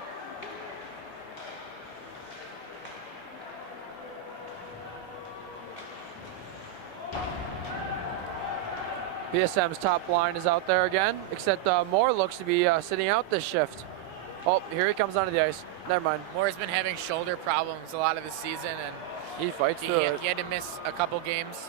BSM's top line is out there again, except Moore looks to be sitting out this shift. Oh, here he comes onto the ice. Never mind. Moore's been having shoulder problems a lot of the season, and He fights through it. he had to miss a couple games,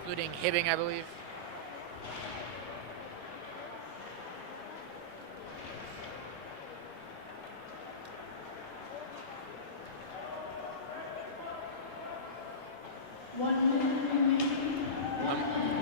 including Hibbing, I believe.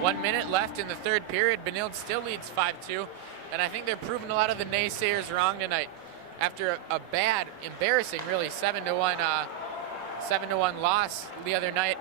One minute left in the third period. Benilde still leads 5-2, and I think they're proving a lot of the naysayers wrong tonight. After a bad, embarrassing, really 7-1 loss the other night,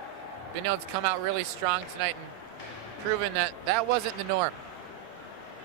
Benilde's come out really strong tonight and proven that that wasn't the norm.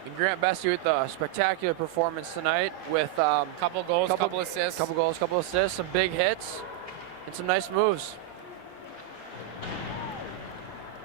And Grant Bessie with a spectacular performance tonight with Couple goals, couple assists. Couple goals, couple assists, some big hits, and some nice moves.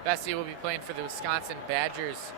Bessie will be playing for the Wisconsin Badgers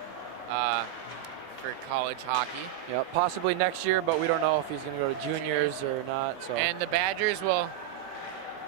for college hockey. Yeah, possibly next year, but we don't know if he's going to go to juniors or not. So. And the Badgers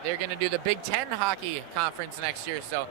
they're going to do the Big Ten hockey conference next year. So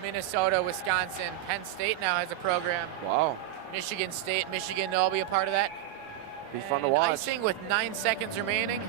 Minnesota, Wisconsin, Penn State now has a program. Wow. Michigan State, Michigan, they'll all be a part of that. Be fun to watch. Icing with 9 seconds remaining.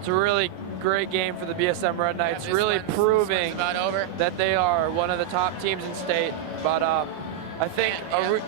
It's a really great game for the BSM Red Knights, Yeah, really proving about over. that they are one of the top teams in state. But I think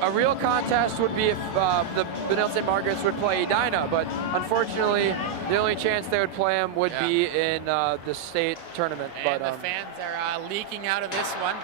a real contest would be if the Benilde-St. Margarets would play Edina, but unfortunately, the only chance they would play them would be in the state tournament. And but the fans are leaking out of this one.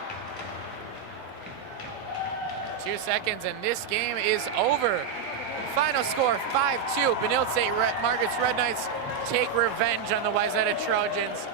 2 seconds, and this game is over. Final score, 5-2. Benilde-St. Margaret's Red Knights take revenge on the Wayzata Trojans.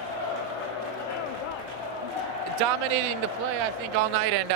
Dominating the play, I think, all night, and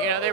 you know, they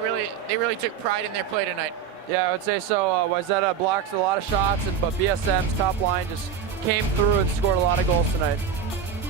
really took pride in their play tonight. Yeah, I would say so. Wayzata blocked a lot of shots, but BSM's top line just came through and scored a lot of goals tonight.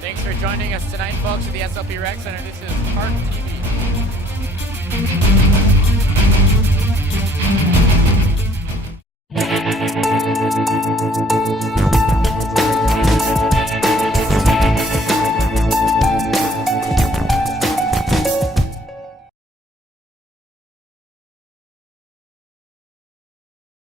Thanks for joining us tonight, folks, at the SLP Rec Center. This is Park TV.